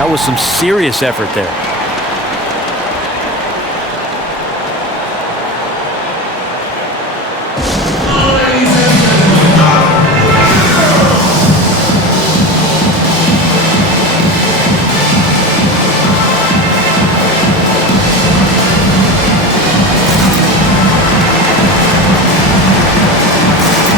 that was some serious effort there.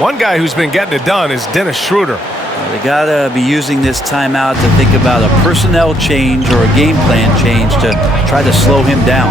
One guy who's been getting it done is Dennis Schroeder. They got to be using this timeout to think about a personnel change or a game plan change to try to slow him down.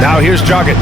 Now here's Dragic.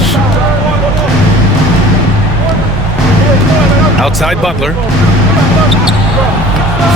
Outside Butler.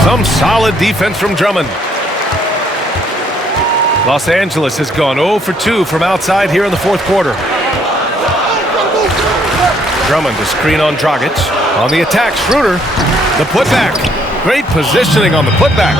Some solid defense from Drummond. Los Angeles has gone 0 for 2 from outside here in the fourth quarter. Drummond to screen on Dragic. On the attack, Schroeder, the putback. Great positioning on the putback.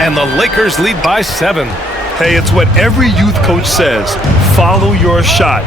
And the Lakers lead by 7. Hey, it's what every youth coach says. Follow your shot.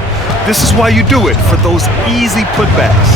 This is why you do it, for those easy putbacks.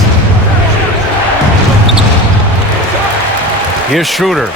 Here's Schroeder.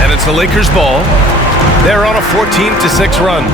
And it's the Lakers ball. They're on a 14-6 run.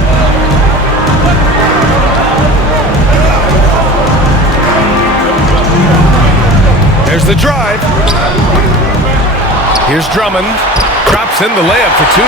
There's the drive. Here's Drummond. Drops in the layup for 2.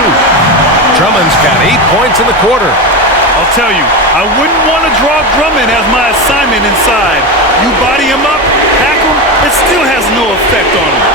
Drummond's got 8 points in the quarter. I'll tell you, I wouldn't want to draw Drummond as my assignment inside. You body him up, hack him, it still has no effect on him.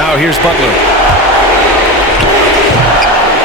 Now here's Butler.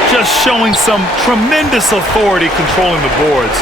Just showing some tremendous authority controlling the boards.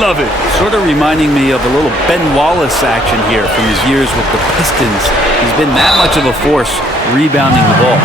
Love it. Sort of reminding me of a little Ben Wallace action here from his years with the Pistons. He's been that much of a force rebounding the ball.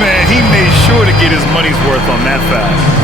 Man, he made sure to get his money's worth on that foul.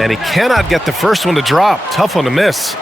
And he cannot get the first one to drop. Tough one to miss.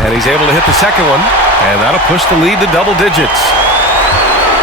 And he's able to hit the second one, and that'll push the lead to double digits.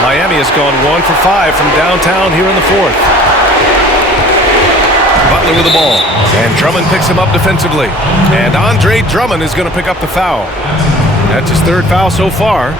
Miami has gone 1 for 5 from downtown here in the fourth. Butler with the ball, and Drummond picks him up defensively. And Andre Drummond is going to pick up the foul. That's his 3rd foul so far.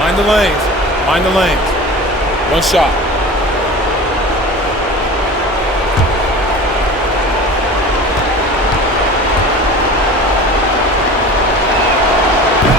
Mind the lanes. Mind the lanes. One shot.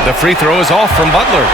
The free throw is off from Butler.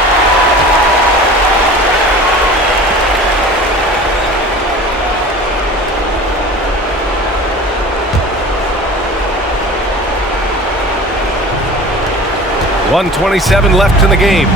.127 left in the game.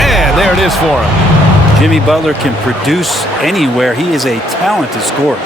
And there it is for him. Jimmy Butler can produce anywhere. He is a talented scorer.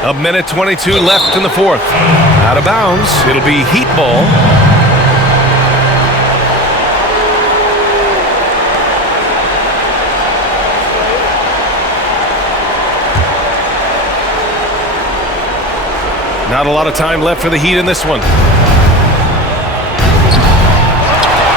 1:22 left in the fourth. Out of bounds. It'll be Heat ball. Not a lot of time left for the Heat in this one.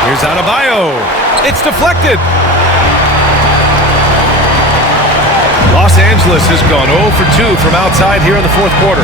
Here's Adebayo. It's deflected. Los Angeles has gone 0 for 2 from outside here in the fourth quarter.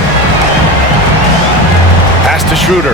Pass to Schroeder.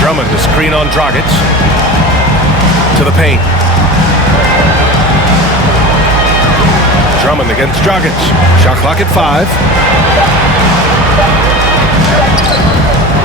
Drummond to screen on Dragic. To the paint. Drummond against Dragic. Shot clock at 5.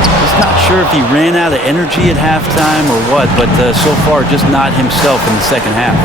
Just not sure if he ran out of energy at halftime or what, but so far just not himself in the second half.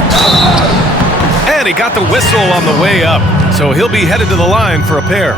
And he got the whistle on the way up, so he'll be headed to the line for a pair.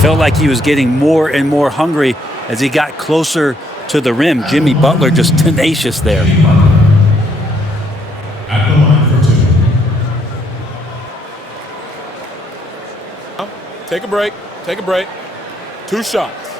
Felt like he was getting more and more hungry as he got closer to the rim. Jimmy Butler just tenacious there. At the line for 2. Take a break. Take a break. 2 shots.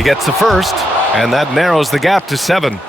He gets the first, and that narrows the gap to 7. And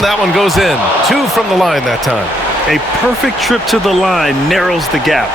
that one goes in. 2 from the line that time. A perfect trip to the line narrows the gap.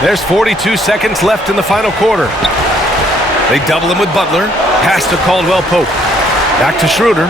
There's 42 seconds left in the final quarter. They double him with Butler. Pass to Caldwell Pope. Back to Schroeder.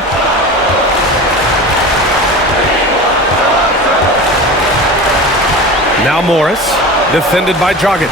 Now Morris, defended by Dragic.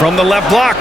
From the left block.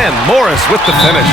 And Morris with the finish.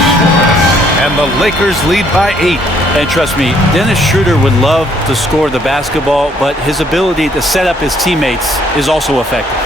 And the Lakers lead by 8. And trust me, Dennis Schroeder would love to score the basketball, but his ability to set up his teammates is also effective.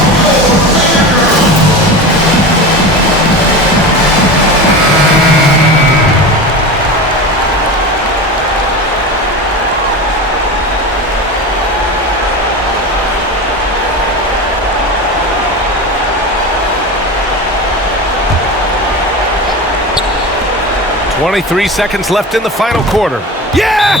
.23 seconds left in the final quarter. Yes!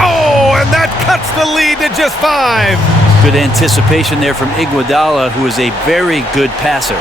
Oh, and that cuts the lead to just 5. Good anticipation there from Iguodala, who is a very good passer.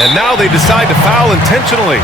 And now they decide to foul intentionally.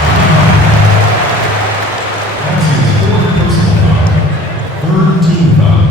Third team foul.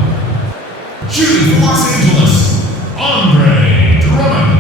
Shooting for Los Angeles, Andre Drummond.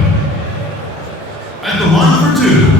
At the line for 2.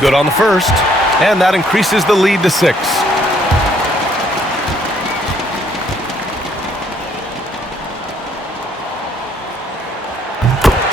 Good on the first, and that increases the lead to 6.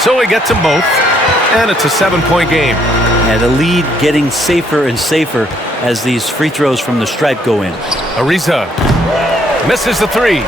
So he gets them both, and it's a 7-point game. And the lead getting safer and safer as these free throws from the stripe go in. Ariza misses the three.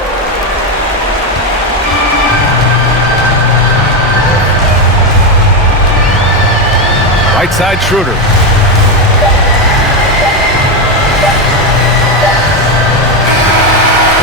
Right side Schroeder.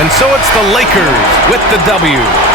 And so it's the Lakers with the W.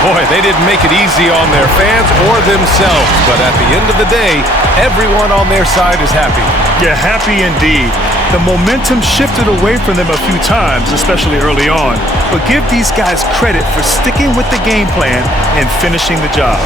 Boy, they didn't make it easy on their fans or themselves, but at the end of the day, everyone on their side is happy. Yeah, happy indeed. The momentum shifted away from them a few times, especially early on. But give these guys credit for sticking with the game plan and finishing the job.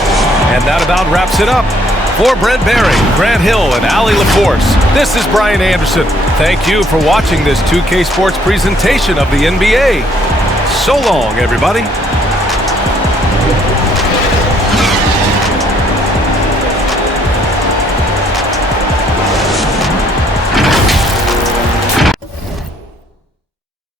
And that about wraps it up. For Brent Baring, Grant Hill, and Ali LaForce, this is Brian Anderson. Thank you for watching this 2K Sports presentation of the NBA. So long, everybody.